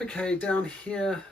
Okay, down here.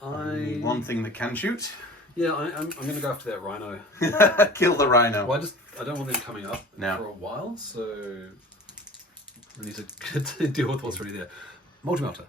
One thing that can shoot. Yeah, I'm going to go after that rhino. Kill the rhino. Well, I don't want them coming up for a while, so we need to deal with what's already there. Multi-melter.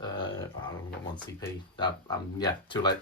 I've got 1 CP. Yeah, too late.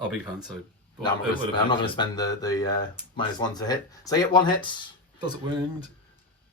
I'll be fun, so... No, I'm not going to spend the -1 to hit. So yeah, 1 hit. Does it wound?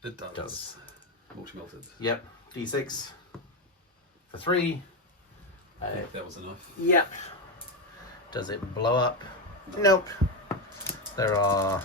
It does. Multi-melted. Yep. D6 for 3. I think that was enough. Yep. Does it blow up? Nope. There are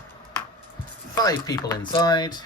5 people inside.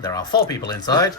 There are 4 people inside.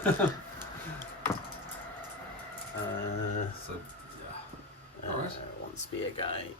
So, yeah. Alright. 1 spear guy.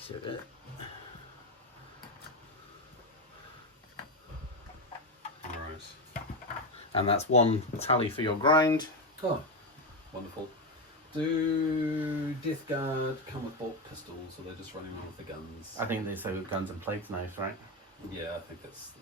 Shoot it. Alright. And that's 1 tally for your grind. Oh, wonderful. Do Death Guard come with bolt pistols, or they're just running around with the guns? I think they say with guns and plague knives, right? Yeah, I think that's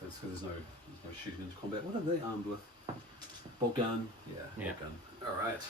because there's no shooting into combat. What are they armed with? Bolt gun? Yeah, bolt gun. Alright.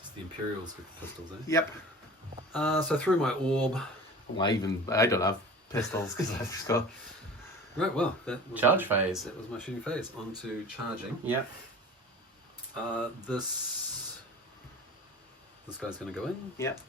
It's the Imperials with pistols, eh? Yep. So through my orb. Well, I don't have pistols because I've just got... Right, well, that was charge phase. That was my shooting phase. On to charging. Yep. This guy's going to go in. Yep.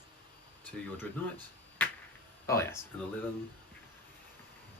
To your Dread Knight. Oh, yes. An 11.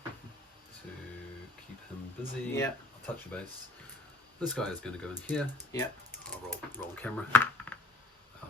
To keep him busy. Yep. I'll touch your base. This guy is going to go in here. Yep. I'll roll camera.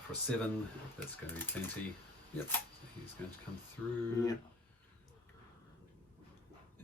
For a 7, that's going to be plenty. Yep. So he's going to come through. Yep.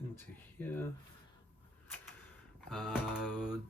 Into here.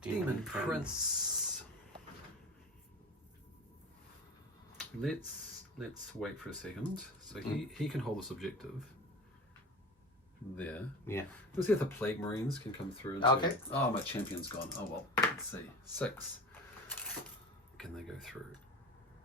Demon Prince. Let's wait for a second. So he can hold this objective. There. Yeah. Let's see if the Plague Marines can come through. Okay. Oh, my champion's gone. Oh well. Let's see. 6. Can they go through?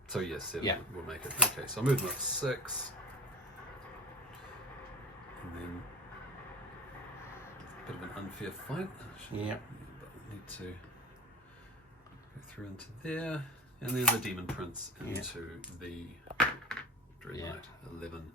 So yes, 7 will make it. Okay, so I'll move them up 6. And then a bit of an unfair fight. Yeah. But we need to go through into there. And then the Demon Prince into the Dread Knight. 11.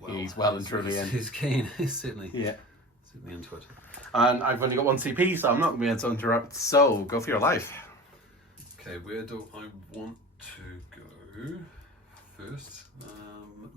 Well, he's well and truly in. He's keen. He's certainly into it. And I've only got 1 CP, so I'm not going to be able to interrupt. So go for your life. Okay, where do I want to go first?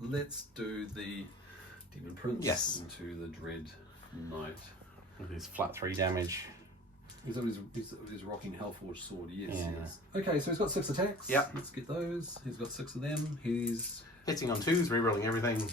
Let's do the Demon Prince into the Dread Knight. With his flat 3 damage. He's got his rocking Hellforged sword, yes. Okay, so he's got 6 attacks. Yep. Let's get those. He's got 6 of them. He's hitting on 2s, rerolling everything.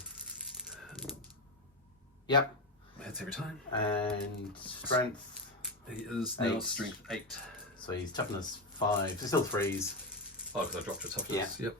Yep. That's every time. And strength. He is now strength 8. So he's toughness 5. So still 3s. Oh, because I dropped your toughness. Yep.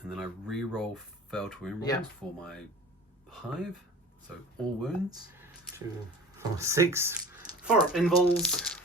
And then I re-roll fail to wound rolls for my hive. So all wounds. 2, 4, 6. 4 up invuls.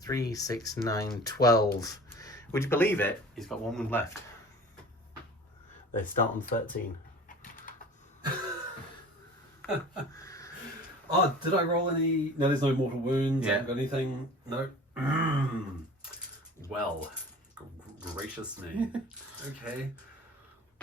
3, 6, 9, 12. Would you believe it? He's got 1 wound left. They start on 13. Oh, did I roll any? No, there's no mortal wounds. Yeah. I haven't got anything. No. Well, gracious me. Okay.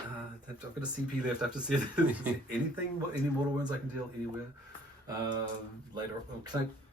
I've got a CP left. I have to see if there's anything, any mortal wounds I can deal anywhere. Later,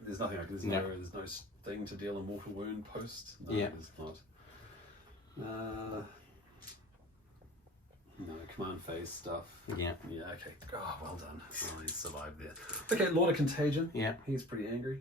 there's nothing I can. There's no thing to deal a mortal wound post. No, there's not. No, command phase stuff. Yeah. Yeah, okay. Oh, well done. Oh, he's survived there. Okay, Lord of Contagion. Yeah. He's pretty angry.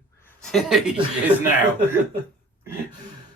He is now.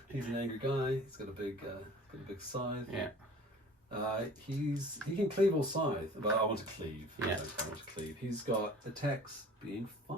He's an angry guy. He's got a big scythe. Yeah. He can cleave or scythe, but I want to cleave. Yeah. I want to cleave. He's got attacks being 5.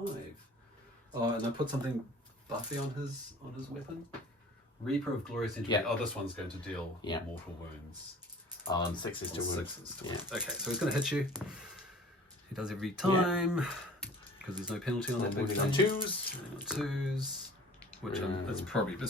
Oh, and I put something buffy on his weapon. Reaper of Glorious Entry. Yeah. Oh, this one's going to deal Yeah. mortal wounds. On 6s to wound. 6s to wound. Okay, so he's going to hit you. He does every time because there's no penalty on that big thing. On 2s. And on 2s, which it's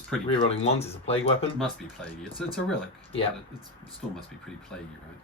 pretty. Rerolling 1s is a plague weapon. Must be plaguey. It's a relic. Yeah. But it still must be pretty plaguey, right?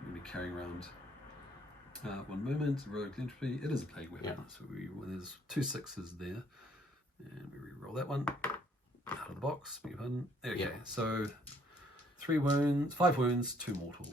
You're going to be carrying around. 1 moment, rogue entropy. It is a plague weapon. Yeah. So there's 2 6s there, and we re-roll that one out of the box. Beg your pardon. Okay, so 3 wounds, 5 wounds, 2 mortal.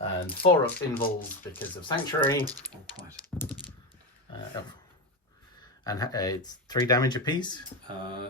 And 4 up invuls because of Sanctuary. Oh, quite. And it's 3 damage apiece.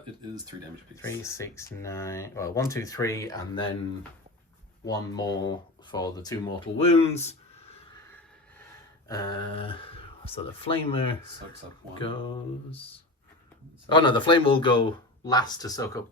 It is 3 damage apiece. 3, 6, 9. Well, 1, 2, 3, and then 1 more for the 2 mortal wounds. So the flamer Soaks up 1. goes. Oh no, the flame will go last to soak up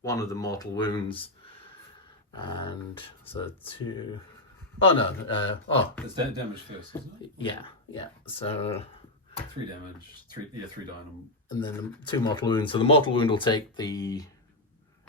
1 of the mortal wounds. And so 2. Oh no. It's damage first, isn't it? Yeah. So 3 damage. 3 dynam. and then the 2 mortal wounds. So the mortal wound will take the,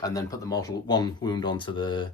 and then put the mortal 1 wound onto the.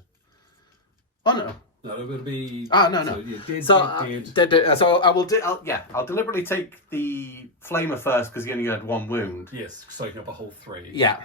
Oh no. No, it'll be. No. So, yeah, dead. So I'll deliberately take the flamer first because he only had 1 wound. Yes, soaking up a whole 3. Yeah.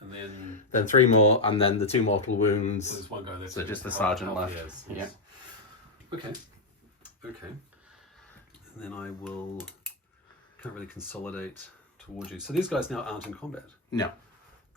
And then 3 more, and then the 2 mortal wounds. There's 1 guy there. So just the sergeant left. Yes. Yeah. Okay. And then I will. Can't really consolidate towards you. So these guys now aren't in combat. No.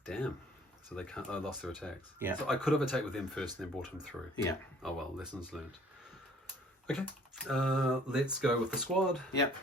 Damn. So they can't. I lost their attacks. Yeah. So I could have attacked with them first and then brought him through. Yeah. Oh well, lessons learned. Okay. Let's go with the squad. Yep.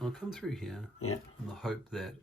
I'll come through here. Yeah. In the hope that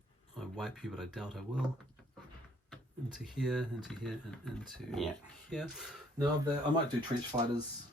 I wipe you, but I doubt I will. Into here, and into here. Now I might do trench fighters,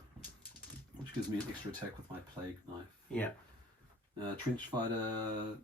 which gives me an extra attack with my plague knife. Yeah. Trench fighter.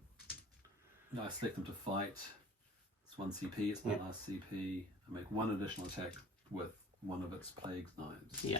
I select them to fight. It's 1 CP. It's my last CP. I make 1 additional attack with 1 of its plague knives. Yeah.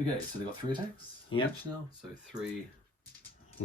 Okay, so they got 3 attacks. Yeah. Each now. So 3,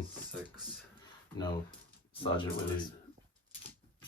6. No. Sergeant with his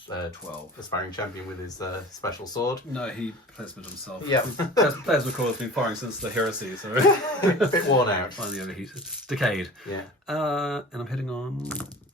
12. aspiring champion with his special sword. No, he plasmid himself. Yeah. Plasma core has been firing since the heresy, so A bit worn out. finally overheated. Decayed. Yeah. And I'm hitting on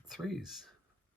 3s.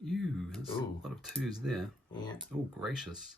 There's a lot of 2s there. Yeah. Oh, gracious.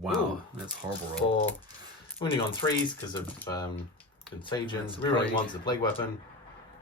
Wow, that's horrible roll. 4. Wounding on 3s because of contagion. That's a Rerolling plague. 1's a plague weapon.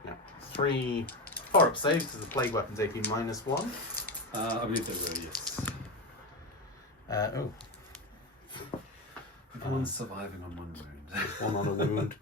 Yeah. 3. 4 up saves because the plague weapon's AP -1. I believe they were, yes. Everyone's surviving on 1 wound. 1 on a wound.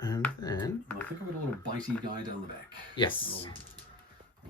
And then. I think I've got a little bitey guy down the back. Yes.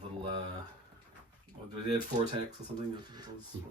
A little what did he have 4 attacks or something?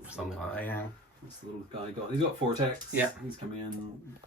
Something like that, yeah. This little guy he's got 4 attacks. Yeah. He's coming in.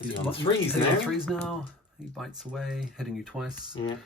He's on 3s He's now. on 3s now. He bites away, hitting you twice. Yeah.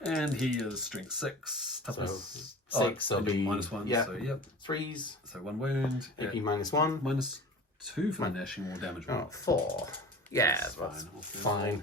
And he is strength 6. Toughness. So 6 will be -1. Yeah. So yep. 3s. So 1 wound. AP -1. -2 for gnashing more damage. Oh, 4. Yeah, That's that's fine. fine.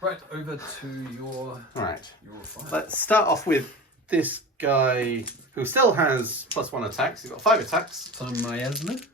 Right, over to your Right. fight. Let's start off with this guy who still has +1 attacks. He's got 5 attacks. So Miasmid?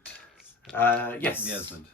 Yes. Miasmid.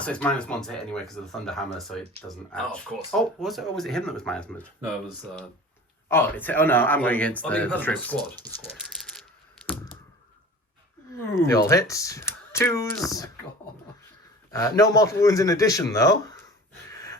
So it's -1 to hit anyway because of the Thunder Hammer, so it doesn't add. Oh, of course. Oh, was it? Or was it him that was miasmed? No, it was. Oh, it's. Oh no, I'm going against the troops. The squad. They all hit. 2s. Oh my God. No mortal wounds in addition, though.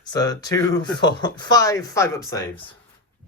So 2, 4, 5 up saves.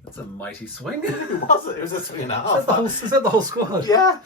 That's a mighty swing. It was. It was a swing and a half. Is that the whole squad? Yeah.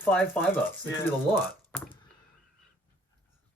5 5-ups. It could be a lot.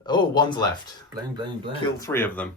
Oh, one's left. Blang, blang, blang. Kill 3 of them.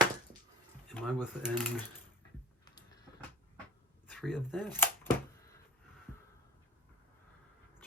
Am I within 3 of that?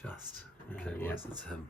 Just. Okay, well, yes, it's him.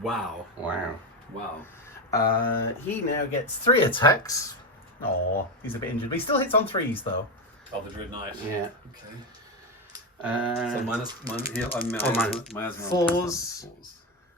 Wow. Wow. Wow. He now gets 3 attacks. Oh, he's a bit injured, but he still hits on 3s though. Oh, the Dread Knight. Yeah. Okay. So minus here. I'm minus 4s.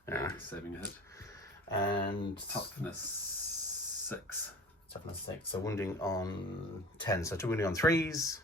Yeah. Saving a hit. And Toughness 6. Toughness 6. So wounding on 10. So 2 wounding on 3s.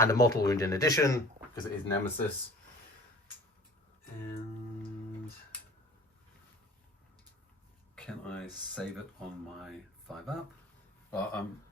And a mortal wound in addition, because it is Nemesis. And can I save it on my 5-up?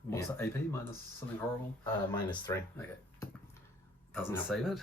What's the AP? Minus something horrible? Minus 3. Okay. Doesn't save it.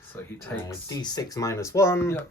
So he takes D6 minus 1. Yep.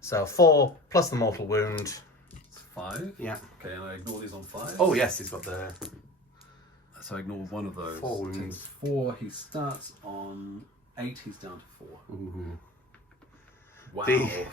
So 4 plus the mortal wound. It's 5. Yeah. Okay, and I ignore these on 5. Oh yes, he's got the... So I ignore one of those. 4 wounds. Takes 4. He starts on 8. He's down to 4. Ooh. Wow. The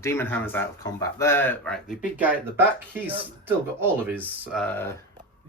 Demon Hammer's out of combat there. Right, the big guy at the back, he's still got all of his...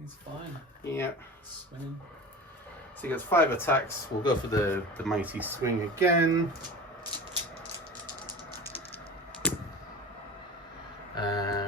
He's fine. Yeah. Swinging. So he gets 5 attacks. We'll go for the mighty swing again.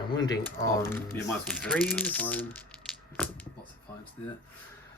Wounding on 3s. Lots of 5s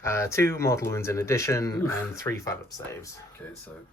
there. 2 mortal wounds in addition, and 3 5-up saves. Okay, so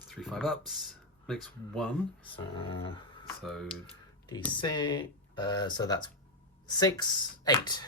3 5-ups. Makes 1. So D6. So that's 6, 8.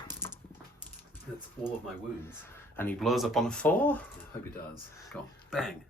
That's all of my wounds. And he blows up on a 4. I hope he does. Go on. Bang.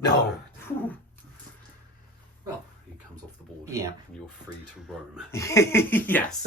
No. Well, he comes off the board. Yeah. And you're free to roam. Yes.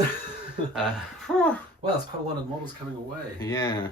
Well, that's quite a lot of models coming away. Yeah.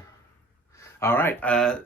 All right.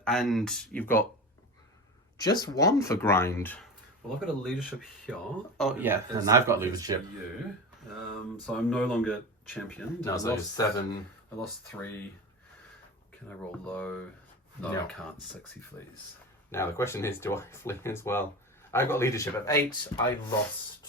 And you've got just 1 for grind. Well, I've got a leadership here. Oh, yeah. And I've got leadership. You. So I'm no longer champion. No, so 7. I lost 3. Can I roll low? No, I can't. 6, he flees. Now the question is, do I flee as well? I've got leadership at 8. I lost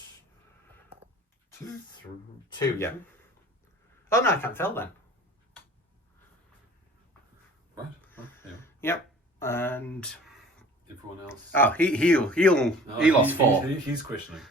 2, yeah. Oh no, I can't fail then. Right. Oh, yeah. Yep. And everyone else. Oh, he lost 4. He's questioning.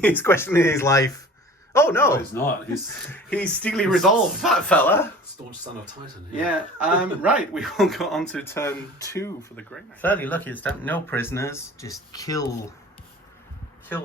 He's questioning his life. Oh no, he's not. He's steely resolved, that fella. Staunch son of Titan. Yeah. Right. We will go on to turn 2 for the Grey Knight. Fairly lucky this time. No prisoners. Just kill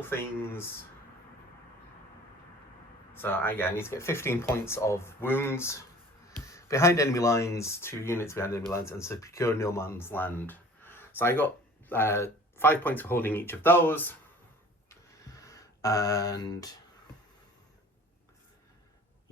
things. So I need to get 15 points of wounds behind enemy lines, 2 units behind enemy lines, and secure no man's land. So I got 5 points for holding each of those, and.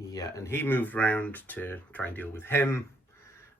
Yeah, and he moved round to try and deal with him.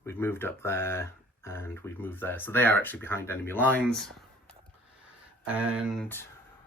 We've moved up there, and we've moved there. So they are actually behind enemy lines. And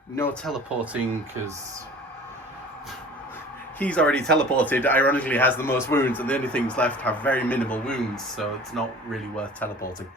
no teleporting, because he's already teleported, ironically has the most wounds, and the only things left have very minimal wounds, so it's not really worth teleporting.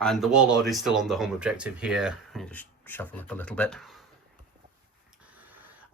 And the Warlord is still on the home objective here. Let me just shuffle up a little bit.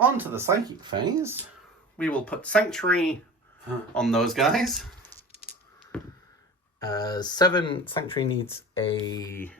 On to the Psychic phase. We will put Sanctuary on those guys. 7, Sanctuary needs a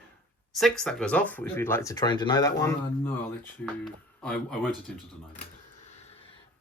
6. That goes off, if you'd like to try and deny that one. No, I'll let you... I won't attempt to deny that.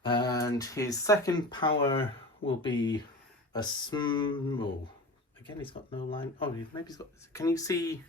And his second power will be a again, he's got no line. Oh, maybe he's got... Can you see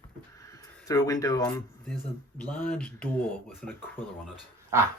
through a window on... There's a large door with an Aquila on it. Ah,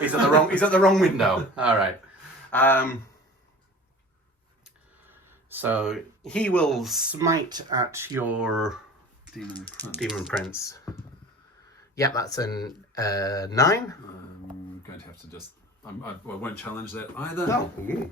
he's at the wrong window. All right. So he will smite at your Demon Prince. Yep, that's a 9. I'm going to have to just... I won't challenge that either. No. Ooh.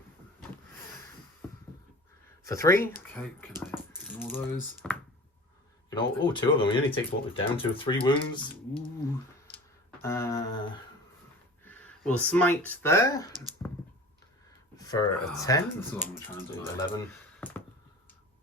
For 3. Okay, can I ignore those? You know, 2 of them. We only take what we're down to 3 wounds. Ooh. We'll smite there for a 10. This is what I'm trying to do. 11.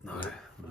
No.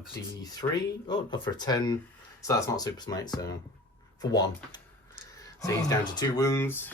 D3. Oh, no, for 10. So that's not super smite, so for 1. So he's down to 2 wounds.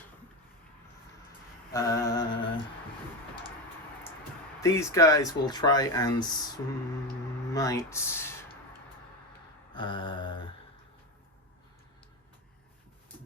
These guys will try and smite.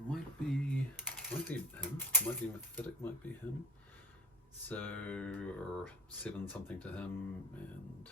Might be him. Might be Mephitic. Might be him. So 7 something to him and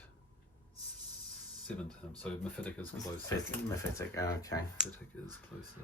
7 to him. So Mephitic is closer. Mephitic. Okay. Mephitic is closer.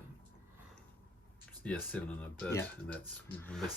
Yeah, 7 and a bit, Yeah. and that's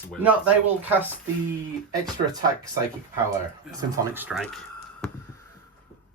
the way. No, they will cast the extra attack psychic power, Symphonic Strike,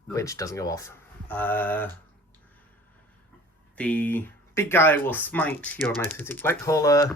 which doesn't go off. The big guy will smite your Mephitic Blightcaller.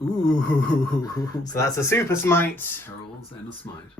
Ooh. So that's a super smite. Perils and a smite.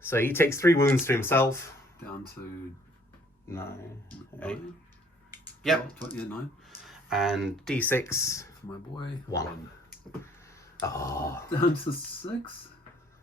So he takes 3 wounds to himself. Down to 9, 8. 9. Yep. 9. And D6. For my boy. 1. Oh. Down to 6.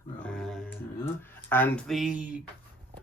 Well, yeah. And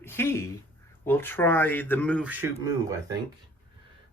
he will try the move, shoot, move, I think.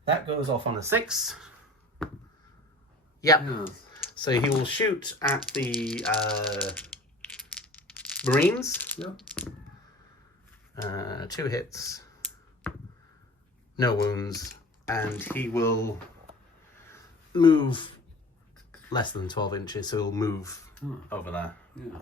That goes off on a 6. Yep. Yeah. So he will shoot at the Marines. Yep. 2 hits. No wounds. And he will move less than 12 inches, so he'll move over there. Yeah.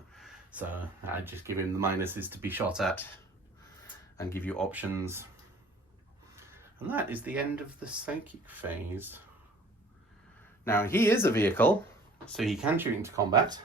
So I just give him the minuses to be shot at and give you options. And that is the end of the psychic phase. Now he is a vehicle, so he can shoot into combat,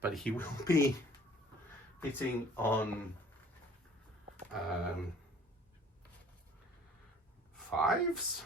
but he will be hitting on 5s.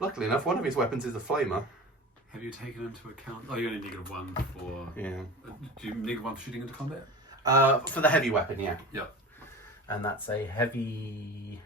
Luckily enough, one of his weapons is a flamer. Have you taken into account? Oh, you're only -1 for. Yeah. Do you -1 for shooting into combat? For the heavy weapon, yeah. Yep. And that's a heavy.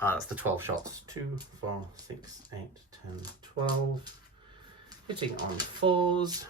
That's the 12 shots. 2, 4, 6, 8, 10, 12. Hitting on 4s.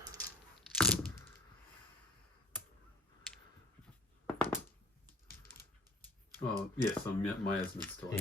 Oh, yes, my Esmond's still on.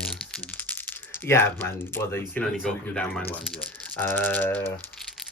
Yeah, man. Well, you can only go up and down minus. Yeah.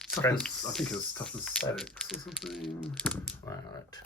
Strength. I think it was toughness 6 or something. Right.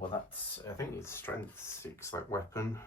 Well, that's. I think it's strength 6, like weapon. I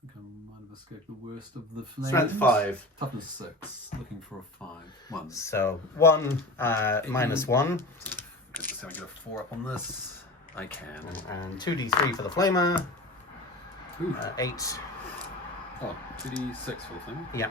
think I might have escaped the worst of the flames. Strength 5. Toughness 6. Looking for a 5. 1. So 1 minus 1. Let's see if I get a 4 up on this. I can. And 2d3 for the flamer. 8. Oh, 2d6 for the flame. Yeah.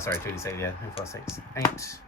Sorry, 2d6, yeah. 2, 4, 6, 8.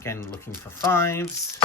Again, looking for 5s.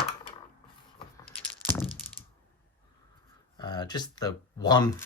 Just the 1.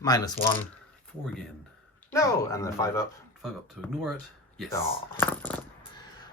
Minus 1. 4 again. No, and then 5 up. 5 up to ignore it. Yes. Oh,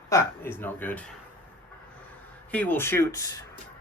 that is not good. He will shoot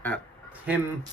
at him.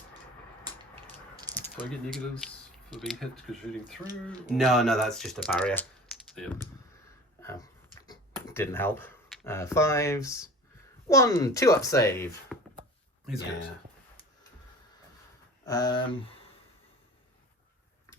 Do I get negatives for being hit because shooting through? Or? No, that's just a barrier. Yep. Didn't help. 5s. 1, 2 up save. He's good.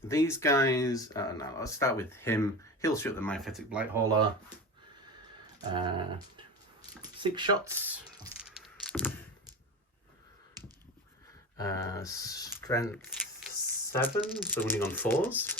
These guys. No, I'll start with him. He'll shoot the Mephitic Blightcaller. 6 shots. Strength 7, so winning on 4s.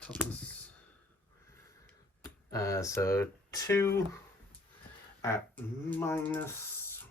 Toughness. So 2 at minus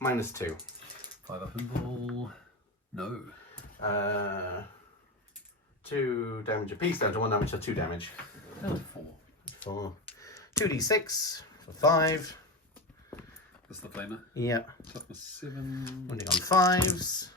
2. 5 up pinball. No. 2 damage apiece, down to 1 damage, so 2 damage. Down to 4. For 2d6 for 5. That's the flamer. Yeah. Toughness 7. Winning on 5s.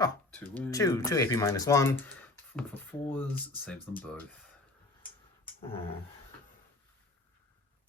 Oh, 2 wounds. 2 AP minus 1. 4 for 4s. Saves them both.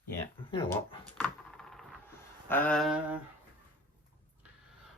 Yeah, you know what?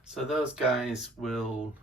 So those guys will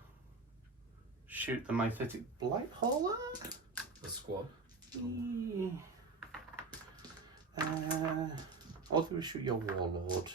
shoot the Mephitic Blightcaller. The squad. Or do we shoot your Warlord?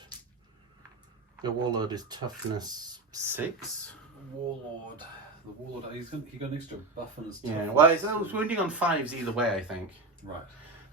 Your warlord is toughness 6. Warlord. The warlord. He got an extra buff on his. Yeah. toughness. Well, it's wounding on 5s either way, I think. Right.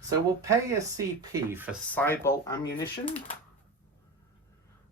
So we'll pay a CP for Cybolt ammunition.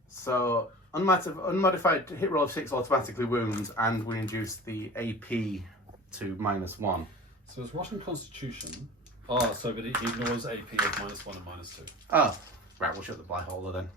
So unmodified hit roll of 6 automatically wounds, and we reduce the AP to -1. So it's rotten constitution. Oh, so but it ignores AP of -1 and -2. Oh, right. We'll shut the black hole then.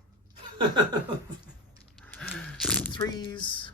3s,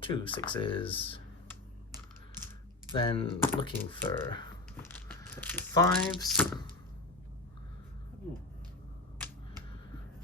2 6s. Then looking for 5s.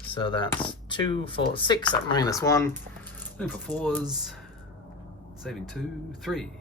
So that's 2, 4, 6 at -1. Looking for 4s. Saving 2, 3.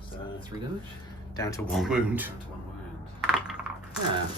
So 3 damage. down to 1 wound. Down to 1 wound. Yeah.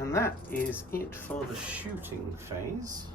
And that is it for the shooting phase.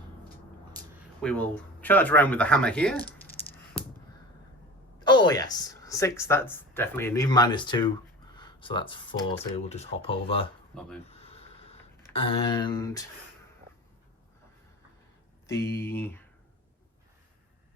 We will charge around with the hammer here. Oh yes, 6, that's definitely an even -2. So that's 4, so we'll just hop over. Lovely. And the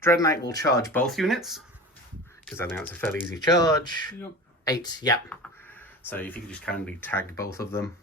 Dread Knight will charge both units, because I think that's a fairly easy charge. Yep. 8, yep. So if you could just kindly tag both of them,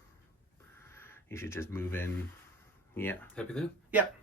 you should just move in. Yeah. Happy there? Yep.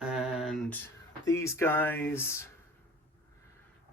And these guys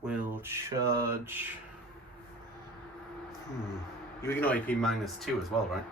will charge. You ignore AP -2 as well, right?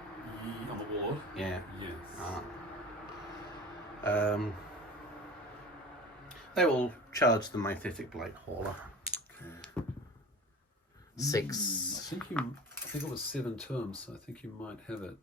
On the warlord? Yeah. Yes. They will charge the Mythic Blade Hauler. Okay. 6. I think it was 7 terms, so I think you might have it.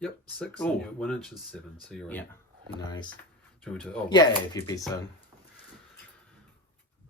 Yep, 6. Ooh. And you're 1 inch is 7, so you're Yeah. Nice. Do you want me to? Oh, Yeah, if you'd be so.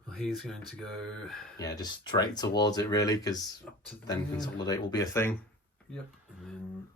Well, he's going to go. Yeah, just straight towards it, really, because Up to then there. consolidate will be a thing. Yep. And then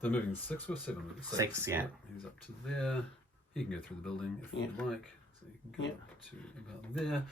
they're moving 6 or 7? 6, yeah. Yep, he's up to there. He can go through the building if you'd like. So you can go up to about there.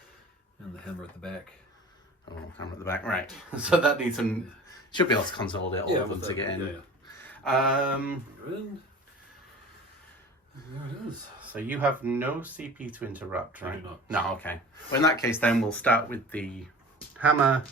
And the hammer at the back. Oh, hammer at the back, right. So that needs some. Should be able to consolidate all of them to get in. Yeah. You're in. And there it is. So you have no CP to interrupt, I right? do not. No, okay. Well, in that case, then we'll start with the hammer.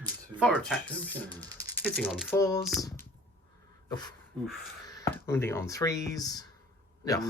Into 4 attacks. champion. Hitting on 4s. Oof. Oof. Wounding on 3s. Yeah.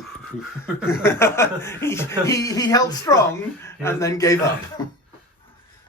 he held strong and then gave up.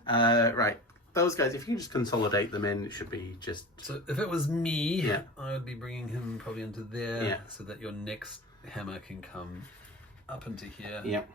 Right. Those guys, if you just consolidate them in, it should be just... So if it was me, Yeah. I would be bringing him probably into there, Yeah. so that your next hammer can come up into here. Yep.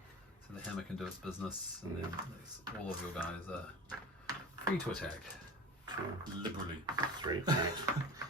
So the hammer can do its business, and then all of your guys are free to attack. Liberally. 3. Right.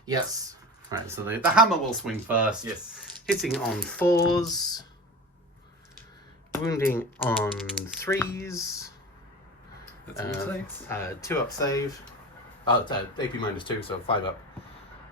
Yes. Right, so the hammer will swing first. Yes. Hitting on 4s. Wounding on 3s. That's all it takes. 2 up save. Oh, it's, AP -2, so 5 up.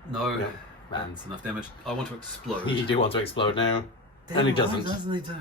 No. Yeah. That's enough damage. I want to explode. You do want to explode now. Damn, and he why doesn't. Doesn't he do?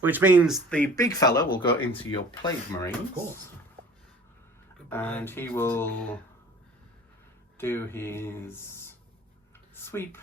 Which means the big fella will go into your Plague Marines. Of course. And he will do his sweep.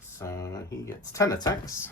So he gets 10 attacks.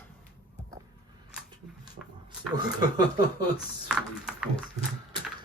2, 4, 6, Sweet.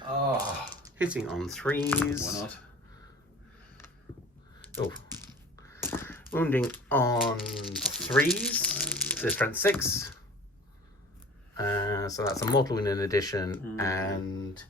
Oh. hitting on 3s. Why not? Oh. Wounding on 3s. So strength 6. So that's a mortal wound in addition, and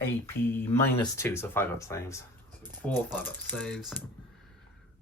AP -2, so 5 up saves. So 4 5-up saves.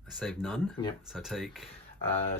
I save none. Yep. So I take.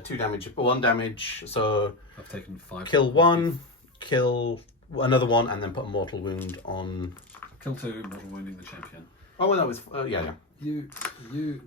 2 damage, 1 damage. So I've taken 5. kill 1, kill another 1, and then put a mortal wound on. Kill 2, mortal wounding the champion. Oh, well, that was yeah. You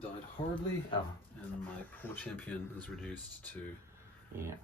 died horribly, Oh, and my poor champion is reduced to yeah.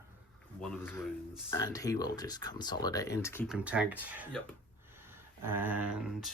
1 of his wounds. And he will just consolidate in to keep him tagged. Yep. And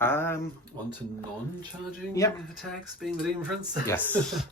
On to non-charging Yep. attacks, being the Demon Prince. yes,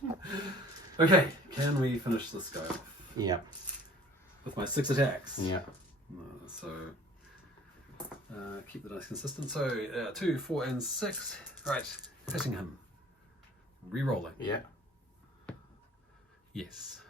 Okay, can we finish this guy off yeah, with my 6 attacks? yeah. So Keep the dice consistent. So 2, 4, and 6. Right, hitting him. Re-rolling. Yeah. Yes.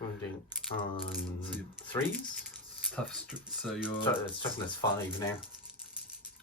Wounding on 3s. Tough. So you're. So it's toughness 5 now.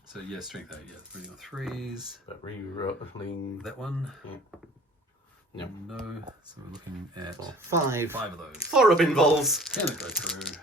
So yeah, strength 8. Yeah, wounding on 3s. But re-rolling. That one. Yeah. No. So we're looking at 5. 5 of those. 4 up involves. Can it go through?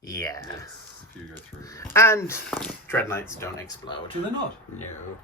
Yeah. Yes. If you go through. And Dread Knights don't explode. Do they not? No.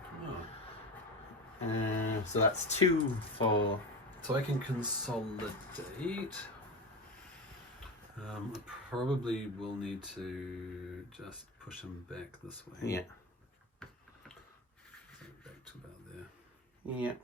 Oh. So that's 2 for. So I can consolidate. I probably will need to just push him back this way. Yeah. So back to about there. Yeah.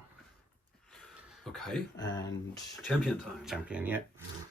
Okay. And Champion time. champion, yeah.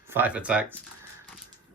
5 attacks.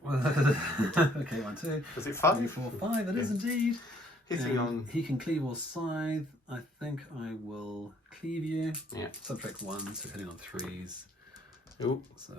Okay, 1, 2. Was it 3, 5? 4, 5. It is indeed. Hitting And on. he can cleave or scythe. I think I will cleave you. Yeah. Subtract 1, so hitting on 3s. Oh. So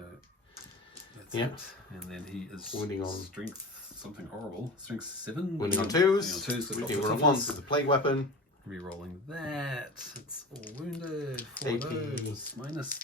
that's Yeah. it. And then he is Wounding on. strength something horrible. Strength 7. Wounding on 2s. Wounding on 2s. So Wounding got on toughness. 1s is a plague weapon. Re-rolling that. It's all wounded. 4 AP. of those. Minus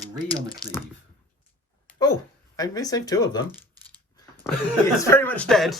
3 on the cleave. Oh, I may save 2 of them. It's very much dead.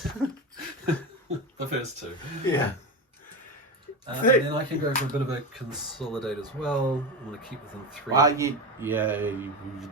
The first 2. Yeah. And then I can go for a bit of a consolidate as well. I'm going to keep within 3. Well, you'd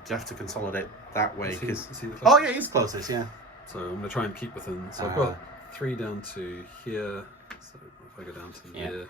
have to consolidate that way. Is he Because the oh, yeah, he's closest, yeah. So I'm going to try and keep within. So I've got 3 down to here. So if I go down to there,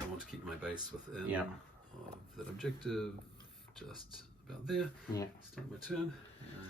I want to keep my base within of that objective. Just about there. Yeah. Start my turn.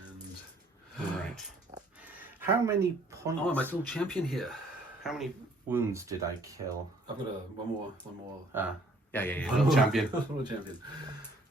And Right. How many points? oh, I'm a little champion here. How many wounds did I kill? I've got one more. Yeah. Little champion. Little champion.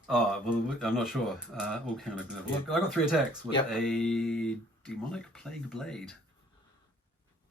Oh, well, I'm not sure. We'll count it. Look, I got 3 attacks with a demonic plague blade.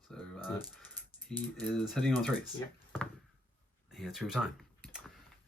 So he is hitting on 3s. Yep. He had 3 of time.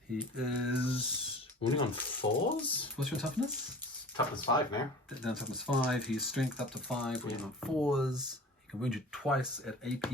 He is Wounding on 4s? What's your toughness? Toughness 5 now. Down to toughness 5. He's strength up to 5. Wounding on 4s. He can wound you twice at AP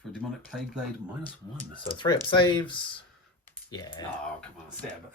for a demonic plague blade minus 1. So 3 up saves. Yeah. Oh, come on, stab.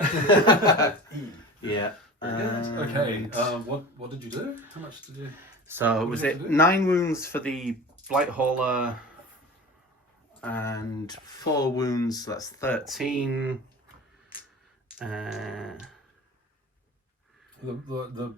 Yeah. Okay. What did you do? How much did you? So was it 9 wounds for the Blight Hauler and 4 wounds, so that's 13. The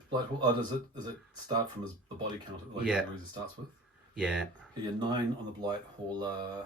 Blight Hauler, does it start from the body count like Yeah. the numbers it starts with? Yeah. So you're 9 on the Blight Hauler,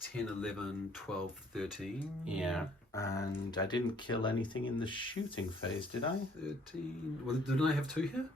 10, 11, 12, 13. Yeah. And I didn't kill anything in the shooting phase, did I? 13. Well, didn't I have 2 here?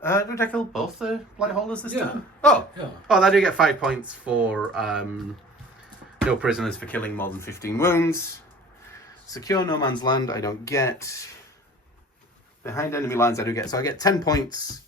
Did I kill both the Blight Haulers this Yeah. time? Oh. Yeah. Oh, I do get 5 points for no prisoners for killing more than 15 wounds. Secure no man's land, I don't get. Behind enemy lines, I do get. So I get 10 points.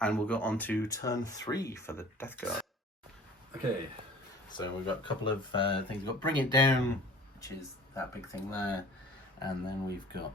And we'll go on to turn 3 for the Death Guard. Okay. So we've got a couple of things. We've got Bring It Down, which is that big thing there. And then we've got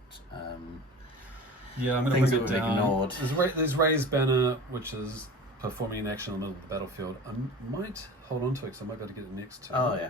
Yeah, I'm going things to that bring it were down. ignored. There's Raised Banner, which is performing an action in the middle of the battlefield. I might hold on to it because I might be able to get it next turn. Oh, yeah.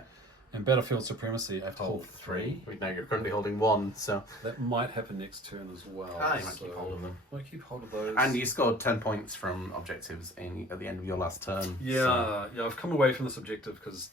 And Battlefield Supremacy, I have to hold 3. Now you're currently holding 1, so... That might happen next turn as well. You might keep hold of them. Might keep hold of those. And you scored 10 points from objectives at the end of your last turn. Yeah, I've come away from this objective because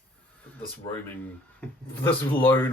this lone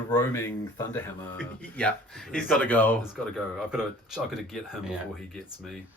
roaming Thunderhammer. Yeah, he's got to go. He's got to go. I've got to get him before he gets me.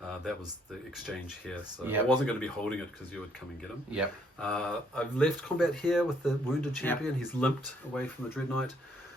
That was the exchange here, so I wasn't going to be holding it because you would come and get him. Yep. I've left combat here with the wounded champion. He's limped away from the Dread Knight,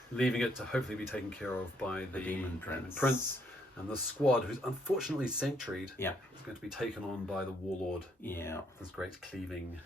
leaving it to hopefully be taken care of by the Demon Prince. And the squad, who's unfortunately sanctuaried, is going to be taken on by the Warlord. Yeah. This great cleaving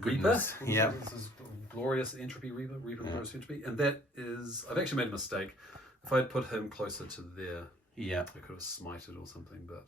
Goodness. Reaper. Yeah. This is glorious entropy Reaper. Glorious entropy. And that is... I've actually made a mistake. If I'd put him closer to there... Yeah. I could have smited or something, but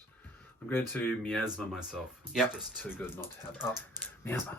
I'm going to miasma myself. It's just too good not to have up. Miasma.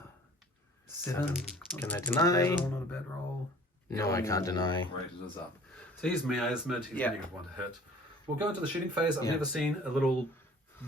7. Can I deny? Not a bad roll. No, I can't deny. Great, it is up. So he's miasmed. He's going to get 1 to hit. We'll go into the shooting phase. I've never seen a little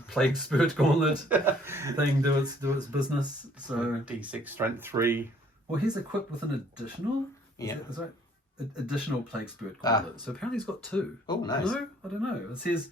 Plague Spirit Gauntlet thing do its business. So D6 strength 3. well, he's equipped with an additional. Yeah. Is that additional Plague Spirit Gauntlet? So apparently he's got 2. Oh, nice. No, I don't know. It says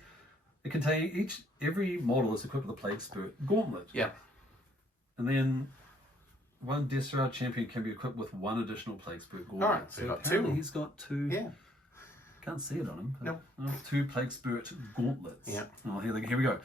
it contain every model is equipped with a Plague Spirit Gauntlet. Yeah. And then one Death Star champion can be equipped with 1 additional Plague Spirit Gauntlet. Alright, so apparently 2. he's got 2. Yeah. Can't see it on him. Nope. 2 Plague Spirit Gauntlets. Yeah. Oh, here we go.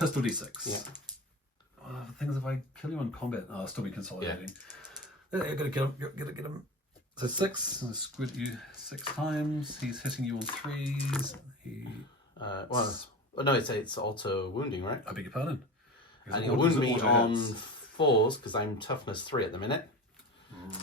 Pistol D6. Yeah. The thing is, if I kill you in combat, I'll still be consolidating. Yeah. I gotta get him. So 6. I squid you 6 times. He's hitting you on 3s. No, it's auto wounding, right? I beg your pardon. And he'll wound me on 4s because I'm toughness 3 at the minute.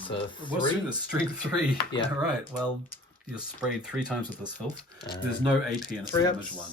So 3. What's strength 3? Yeah. All right. Well, you're sprayed 3 times with this filth. There's no AP and it's a damage 1.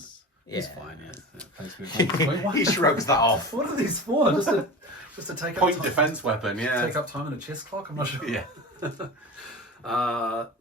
Yeah. He's fine. Yeah. He shrugs that off. What are these for? Just to take up Point time. defense weapon, yeah. Take up time in a chess clock? I'm not sure. Yeah.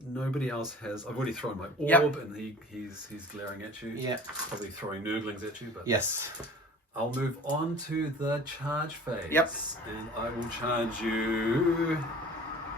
Nobody else has. I've already thrown my orb, and he's glaring at you. Yeah. Probably throwing nurglings at you, but Yes. I'll move on to the charge phase. Yep. And I will charge you.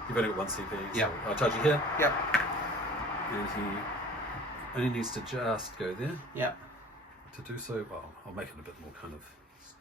You've only got 1 CP. So Yep. I'll charge you here. Yep. And he only needs to just go there. Yep. To do so, well, I'll make it a bit more kind of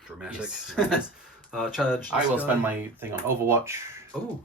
dramatic. Yes. Charge. I will guy. spend my thing on Overwatch. Oh.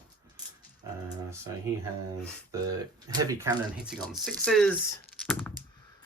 So he has the heavy cannon hitting on 6s.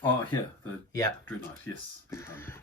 Oh, here. The Yeah. Dreadnought, yes.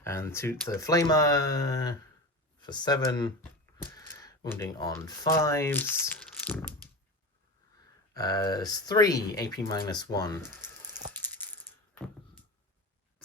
And the Flamer for 7. Wounding on 5s. 3 AP minus 1.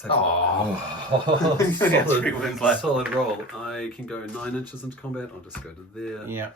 Oh, Yeah, 3 wounds left. solid roll. I can go 9 inches into combat. I'll just go to there. Yeah.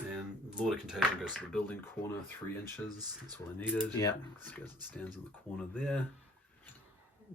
And Lord of Contagion goes to the building corner, 3 inches. That's all I needed. Yeah. As it stands in the corner there.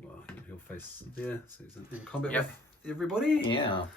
Well, he'll face there. So he's in combat Yep. with everybody. Yeah.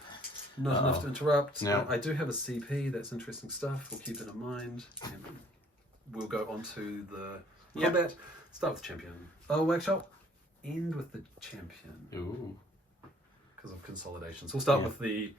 Not enough to interrupt. No. I do have a CP. That's interesting stuff. We'll keep it in mind. And we'll go on to the combat. Start with champion. Oh, actually, I'll end with the champion. Ooh. Because of consolidation. So we'll start Yeah. with the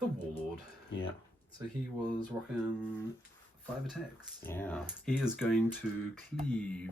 warlord. Yeah. So he was rocking 5 attacks. Yeah. He is going to cleave.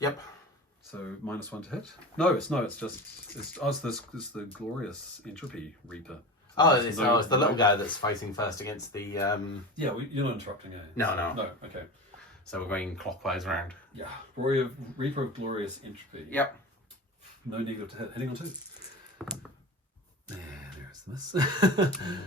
Yep. So -1 to hit. No, it's the glorious entropy reaper. It's the little guy that's fighting first against the. Yeah, you're not interrupting, eh? No. No. Okay. So we're going clockwise round. Yeah, reaper of glorious entropy. Yep. No negative to hit. Hitting on 2. There's this.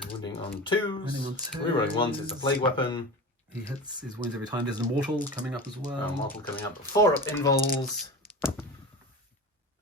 Wounding on 2s. Wounding on 2s. Rerolling 1s. It's a plague weapon. He hits his wounds every time. There's a mortal coming up as well. Mortal coming up. 4 up invols.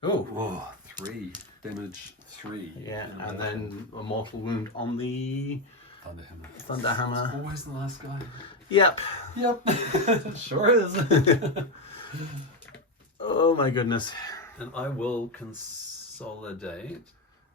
Oh, 3 damage. 3. Yeah, and then a mortal wound on the Thunderhammer. It's always the last guy. Yep. Sure is. Oh my goodness. And I will consolidate.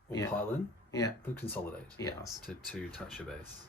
Or pile in. Yeah. But consolidate. Yes. To touch your base.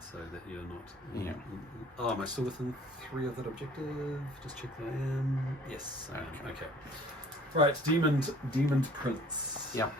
So that you're not. Yeah. Oh, am I still within 3 of that objective? Just check that I am. Yes, I am. Okay. Right, Demon Prince. Yeah.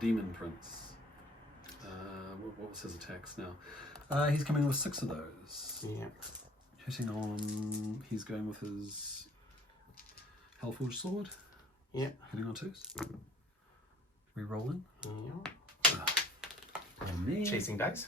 Demon Prince. What was his attacks now? He's coming with 6 of those. Yeah. Hitting on. He's going with his Hellforged Sword. Yeah. Hitting on 2s. Re-rolling. Yeah. Chasing dice.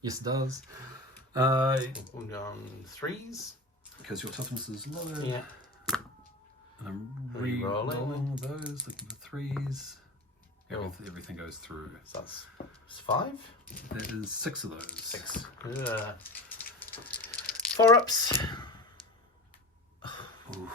Yes, it does. Wound on 3s. Because your toughness is low. Yeah. And I'm re-rolling those, looking for 3s. Everything goes through. So that's 5? That is 6 of those. 6. 4 ups. Ooh.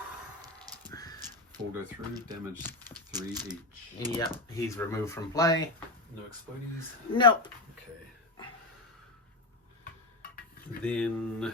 4 go through, damage 3 each. Yeah, he's removed from play. No explodies. Nope. Okay. Then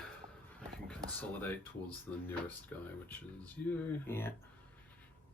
I can consolidate towards the nearest guy, which is you. Yeah.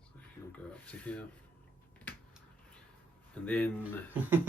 So he'll go up to here. And then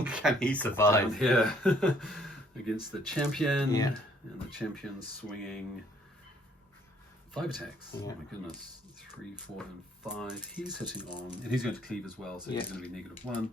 can he survive? down here against the champion. Yeah. And the champion's swinging 5 attacks. Yeah. Oh my goodness. 3, 4, and 5. He's hitting on, and he's going to cleave as well, so he's going to be -1.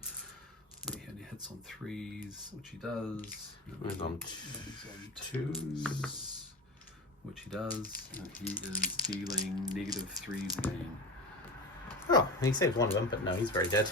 He only hits on 3s, which he does. He's on 2s, which he does, and he is dealing -3s again. Oh, he saved one of them, but no, he's very dead.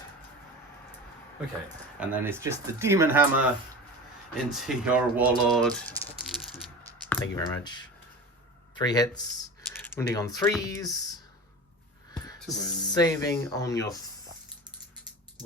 Okay. And then it's just the Demon Hammer into your Warlord. Thank you very much. 3 hits, wounding on 3s, 2 wounds. saving on your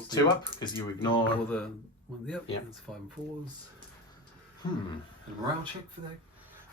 2 up because you ignore. Or the one, yep. It's 5 and 4s. And a morale check for that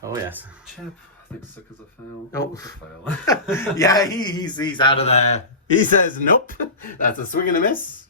Oh yes. chap. I think 6 is a fail. Oh. It's a fail. Yeah, he's out of there. He says nope. That's a swing and a miss.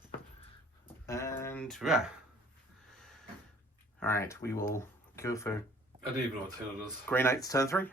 And yeah. All right, we will go for I don't even know what turn it is. Grey Knight's turn 3.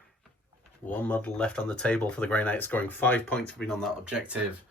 1 model left on the table for the Grey Knight, scoring 5 points for being on that objective.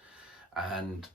And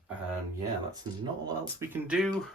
yeah, that's not all else we can do.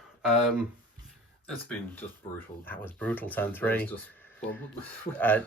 It's been just brutal. That was brutal, turn 3. It's just, well,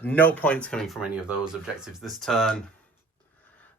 No points coming from any of those objectives this turn.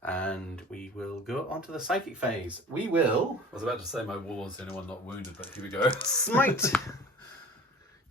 And we will go on to the psychic phase. We will I was about to say my Warlord's the only one not wounded, but here we go. smite.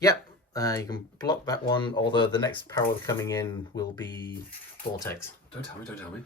Yep, you can block that one, although the next power coming in will be Vortex. Don't tell me.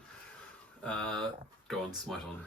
Go on, smite on.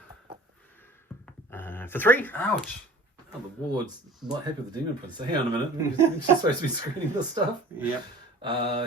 For 3. Ouch! Oh, the Warlord's not happy with the Demon Prince. So hang on a minute. She's supposed to be screening this stuff. Yep.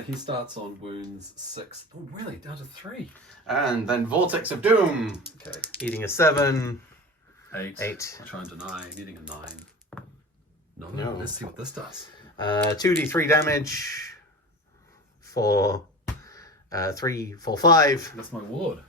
He starts on wounds 6. Oh, really? Down to 3. And then Vortex of Doom. Okay. Eating a 7. 8. 8. I try and deny. Needing a 9. No. Let's see what this does. 2d3 damage for 3, 4, 5. That's my Warlord.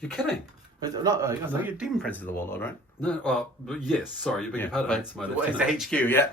You're kidding? I thought your Demon Prince is the Warlord, right? No, well, but yes, sorry, you're being part of it. It's the HQ, yeah.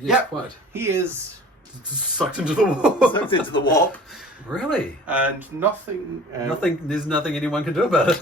Yeah, quite. He is Sucked into the wall. sucked into the warp. Really? And nothing... There's nothing anyone can do about it.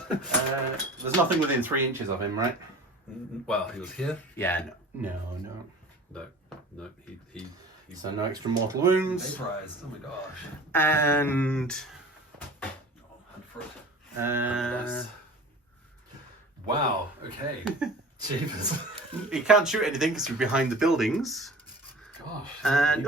There's nothing within 3 inches of him, right? Well, he was here. Yeah, no. No, he So no extra mortal wounds. vaporized. Oh my gosh. And... Hunt for it. Nice. Wow, okay. Jeepers. He can't shoot anything because you're behind the buildings. Gosh. And,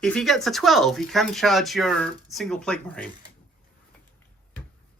if he gets a 12, he can charge your single Plague Marine.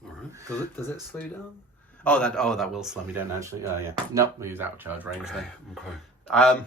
Alright. Does it slow you down? Oh, that will slow me down, actually. Oh, yeah. Nope, he's out of charge range then. Okay.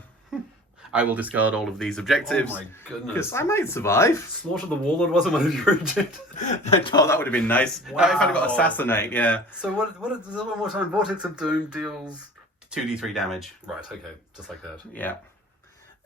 I will discard all of these objectives. Oh my goodness. Because I might survive. Slaughter the Warlord wasn't one of your rejected. I thought that would have been nice. Wow. If I'd got Assassinate, yeah. So what is that one more time? Vortex of Doom deals... 2d3 damage. Right, okay. Just like that. Yeah.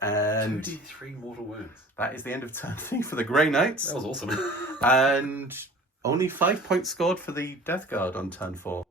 And 2d3 mortal wounds. that is the end of turn 3 for the Grey Knights. That was awesome. And only 5 points scored for the Death Guard on turn 4.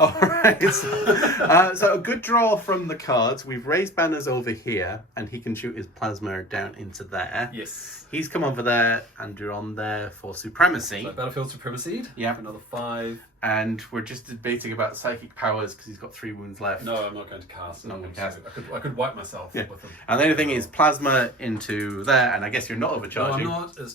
All right. So a good draw from the cards. We've raised banners over here, and he can shoot his plasma down into there. Yes. He's come over there, and you're on there for supremacy. So Battlefield Supremacy. Yeah. For another 5. And we're just debating about psychic powers because he's got 3 wounds left. No, I'm not going to cast. Not going to cast. I could wipe myself with them. And the only thing is plasma into there, and I guess you're not No, overcharging. I'm not. It's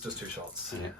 just 2 shots. Yeah.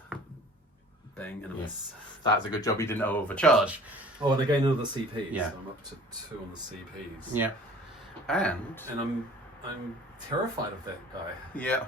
Bang and a miss. That's a good job you didn't overcharge. Oh, and again another CPs. Yeah. So I'm up to 2 on the CPs. Yeah. And I'm terrified of that guy. yeah.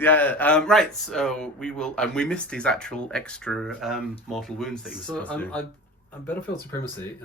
Yeah. Right. So we will. We missed his actual extra mortal wounds that he was supposed to do. I'm Battlefield Supremacy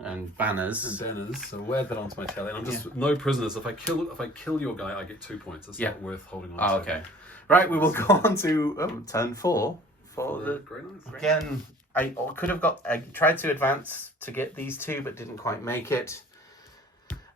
And banners. and banners. So wear that onto my tally. And I'm just no prisoners. If I kill your guy, I get 2 points. It's not worth holding on to. Oh, okay. Right. We will go on to turn 4 for the Grey Knights. again. I could have I tried to advance to get these 2, but didn't quite make it.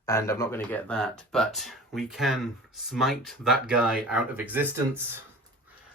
And I'm not going to get that. But we can smite that guy out of existence.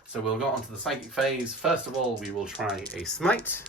So we'll go on to the psychic phase. First of all, we will try a smite.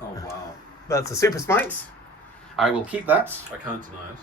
Oh wow. That's a super smite. I will keep that. I can't deny it.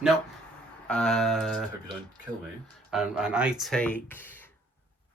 No. I hope you don't kill me. And I take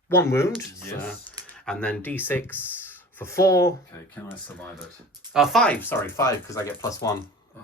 1 wound. Yes. And then d6 for 4. Okay, can I survive it? 5. Sorry, 5 because I get +1. Oh,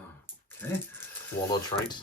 okay. Warlord trait.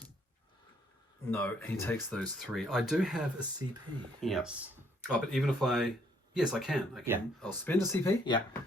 No, he takes those 3. I do have a CP. Yes. Oh, but even if I Yes, I can. I'll spend a CP. Yeah. And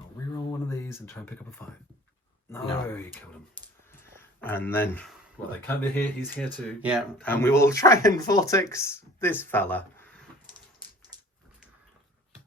I'll reroll one of these and try and pick up a 5. No, you killed him. And then... Well, they can't be here. He's here too. Yeah, and we will try and vortex this fella.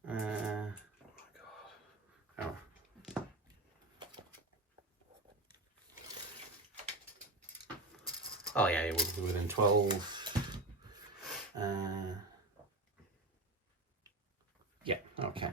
Oh my god. Oh. Oh yeah, we'll be within 12. Yeah, okay.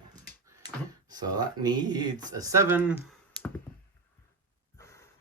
So that needs a 7.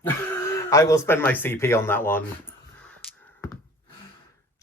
I will spend my CP on that one.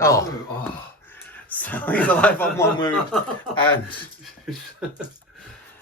Oh. So he's alive on 1 wound. And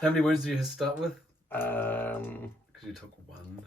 how many wounds do you start with? Because you took 1.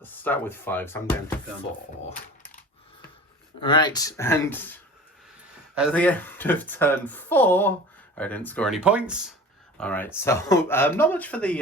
Let's start with 5, so I'm down to 4. Right, and at the end of turn 4, I didn't score any points. All right, so not much for the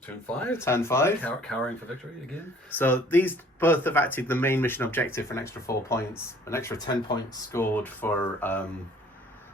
turn 5. Turn 5. Cowering for victory again. So these both have acted the main mission objective for an extra 4 points, an extra 10 points scored for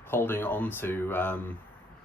holding on to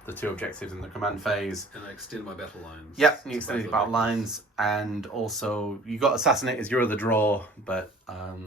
the 2 objectives in the command phase. And I extend my battle lines. Yep, you extended your battle lines, and also you got assassinate as your other draw, but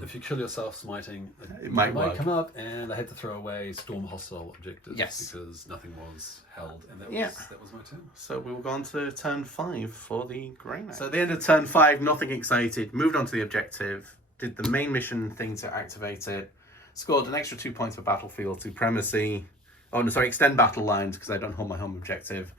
if you kill yourself smiting, it might come up, and I had to throw away storm hostile objectives because nothing was held, and that was my turn. So we will go on to turn 5 for the Grey Knight. So at the end of turn 5, nothing excited, moved on to the objective, did the main mission thing to activate it, scored an extra 2 points for battlefield supremacy. Oh, no, sorry, extend battle lines because I don't hold my home objective.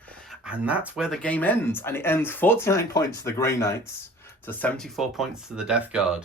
And that's where the game ends. And it ends 49 points to the Grey Knights to 74 points to the Death Guard.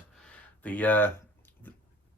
The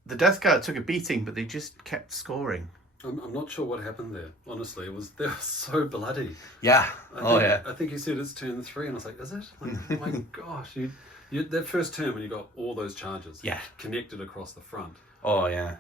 Death Guard took a beating, but they just kept scoring. I'm not sure what happened there, honestly. They were so bloody. Yeah. I think you said it's turn 3, and I was like, is it? Like, oh my gosh. You that first turn when you got all those charges connected across the front. Oh, yeah.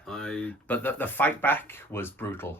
But the fight back was brutal.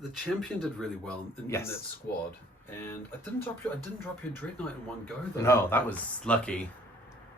The champion did really well in that squad, and I didn't drop your Dread Knight in one go though. No, that was lucky.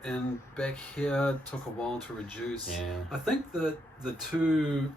And back here took a while to reduce. Yeah. I think that the 2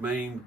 main,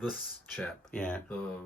this chap, the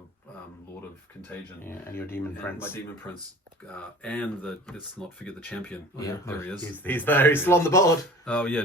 Lord of Contagion, and your Demon Prince, my Demon Prince, and let's not forget the champion. Oh, yeah, there he is. He's there. He's still on the board. Oh yeah,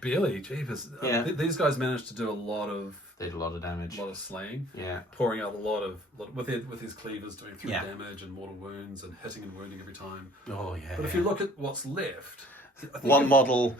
barely. Jeepers. Yeah. These guys managed to do a lot of. They did a lot of damage. A lot of slaying. Yeah. Pouring out a lot of with his cleavers doing 3 damage and mortal wounds and hitting and wounding every time. Oh yeah. But if you look at what's left, I think one model.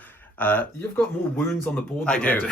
You've got more wounds on the board. I do.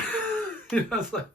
It's like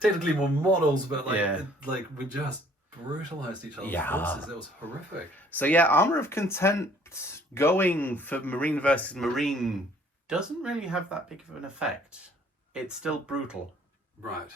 technically more models, but we just brutalized each other's forces. That was horrific. So yeah, Armor of Contempt going for Marine versus Marine doesn't really have that big of an effect. It's still brutal. Right.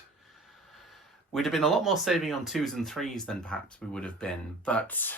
We'd have been a lot more saving on 2s and 3s than perhaps we would have been, but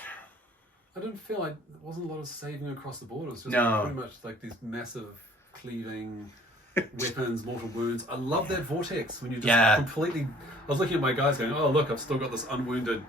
I didn't feel like there wasn't a lot of saving across the board. It was just pretty much like these massive cleaving weapons, mortal wounds. I love that vortex when you just completely. I was looking at my guys going, "Oh look, I've still got this unwounded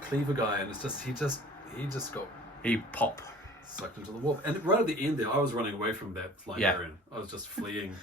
cleaver guy," and it's just he pop sucked into the warp. And right at the end there, I was running away from that flying Icaran. I was just fleeing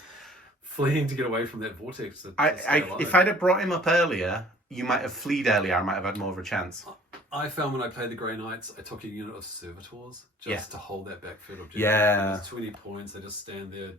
to get away from that vortex. If I'd have brought him up earlier, you might have fleed earlier. I might have had more of a chance. I found when I played the Grey Knights, I took a unit of servitors just to hold that backfield objective. Yeah. There's 20 points. They just stand there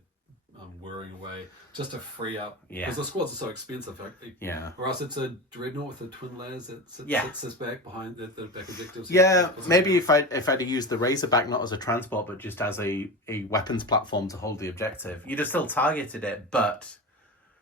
whirring away just to free up. Because the squads are so expensive. Or else it's a Dreadnought with the twin layers that sits back behind the back objectives. Yeah, maybe if I'd used the Razorback not as a transport but just as a weapons platform to hold the objective, you'd have still targeted it, but...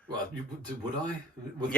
Well, would I? With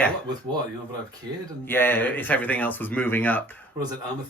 what? Would I have cared? And if everything else was moving up. What is it? Armor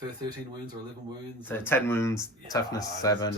13 wounds or 11 wounds? So 10 wounds, toughness 7.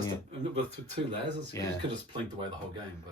With 2 lasers, you could have just plinked away the whole game.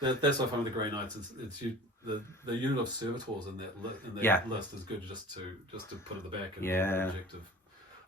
But that's what I find with the Grey Knights. It's the unit of servitors in that list is good just to put at the back and the objective.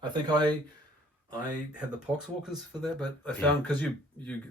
I think I had the Poxwalkers for that, but I found because you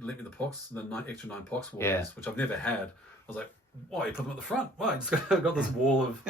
let me the extra 9 Poxwalkers, which I've never had. I was like, why you put them at the front? Why? I just got this wall of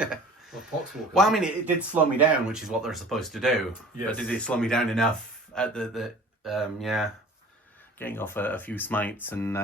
Poxwalkers. Well, I mean, it did slow me down, which is what they're supposed to do. Yes. But did it slow me down enough at the getting off a few smites. And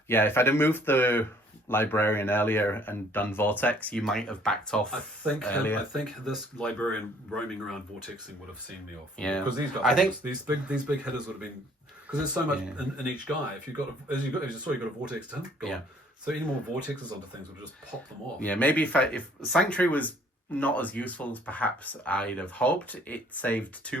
yeah, if I'd have moved the librarian earlier and done Vortex, you might have backed off earlier. I think this librarian roaming around vortexing would have seen me off. Yeah, because these guys, these big hitters would have been, because there's so much in each guy. If you've got as you saw, you've got a vortex to him. Yeah. So any more vortexes onto things would just pop them off. Yeah, maybe if Sanctuary was not as useful as perhaps I'd have hoped, it saved 2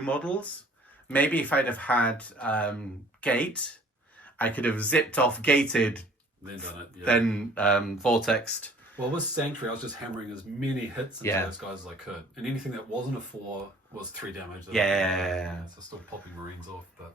models. Maybe if I'd have had Gate, I could have zipped off Gated, then done it. Yeah. Then Vortexed. Well, with Sanctuary, I was just hammering as many hits into those guys as I could, and anything that wasn't a 4 was 3 damage. So still popping Marines off, but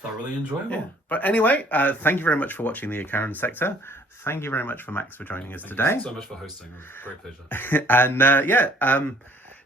thoroughly enjoyable. Yeah. But anyway, thank you very much for watching the Icaran sector. Thank you very much for Max for joining us today. Thank you so much for hosting. It was a great pleasure. And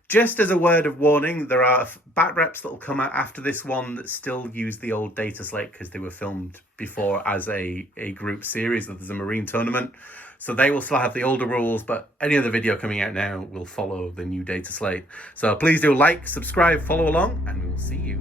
just as a word of warning, there are bat reps that will come out after this one that still use the old data slate because they were filmed before as a group series. There's a Marine tournament. So they will still have the older rules, but any other video coming out now will follow the new data slate. So please do like, subscribe, follow along, and we will see you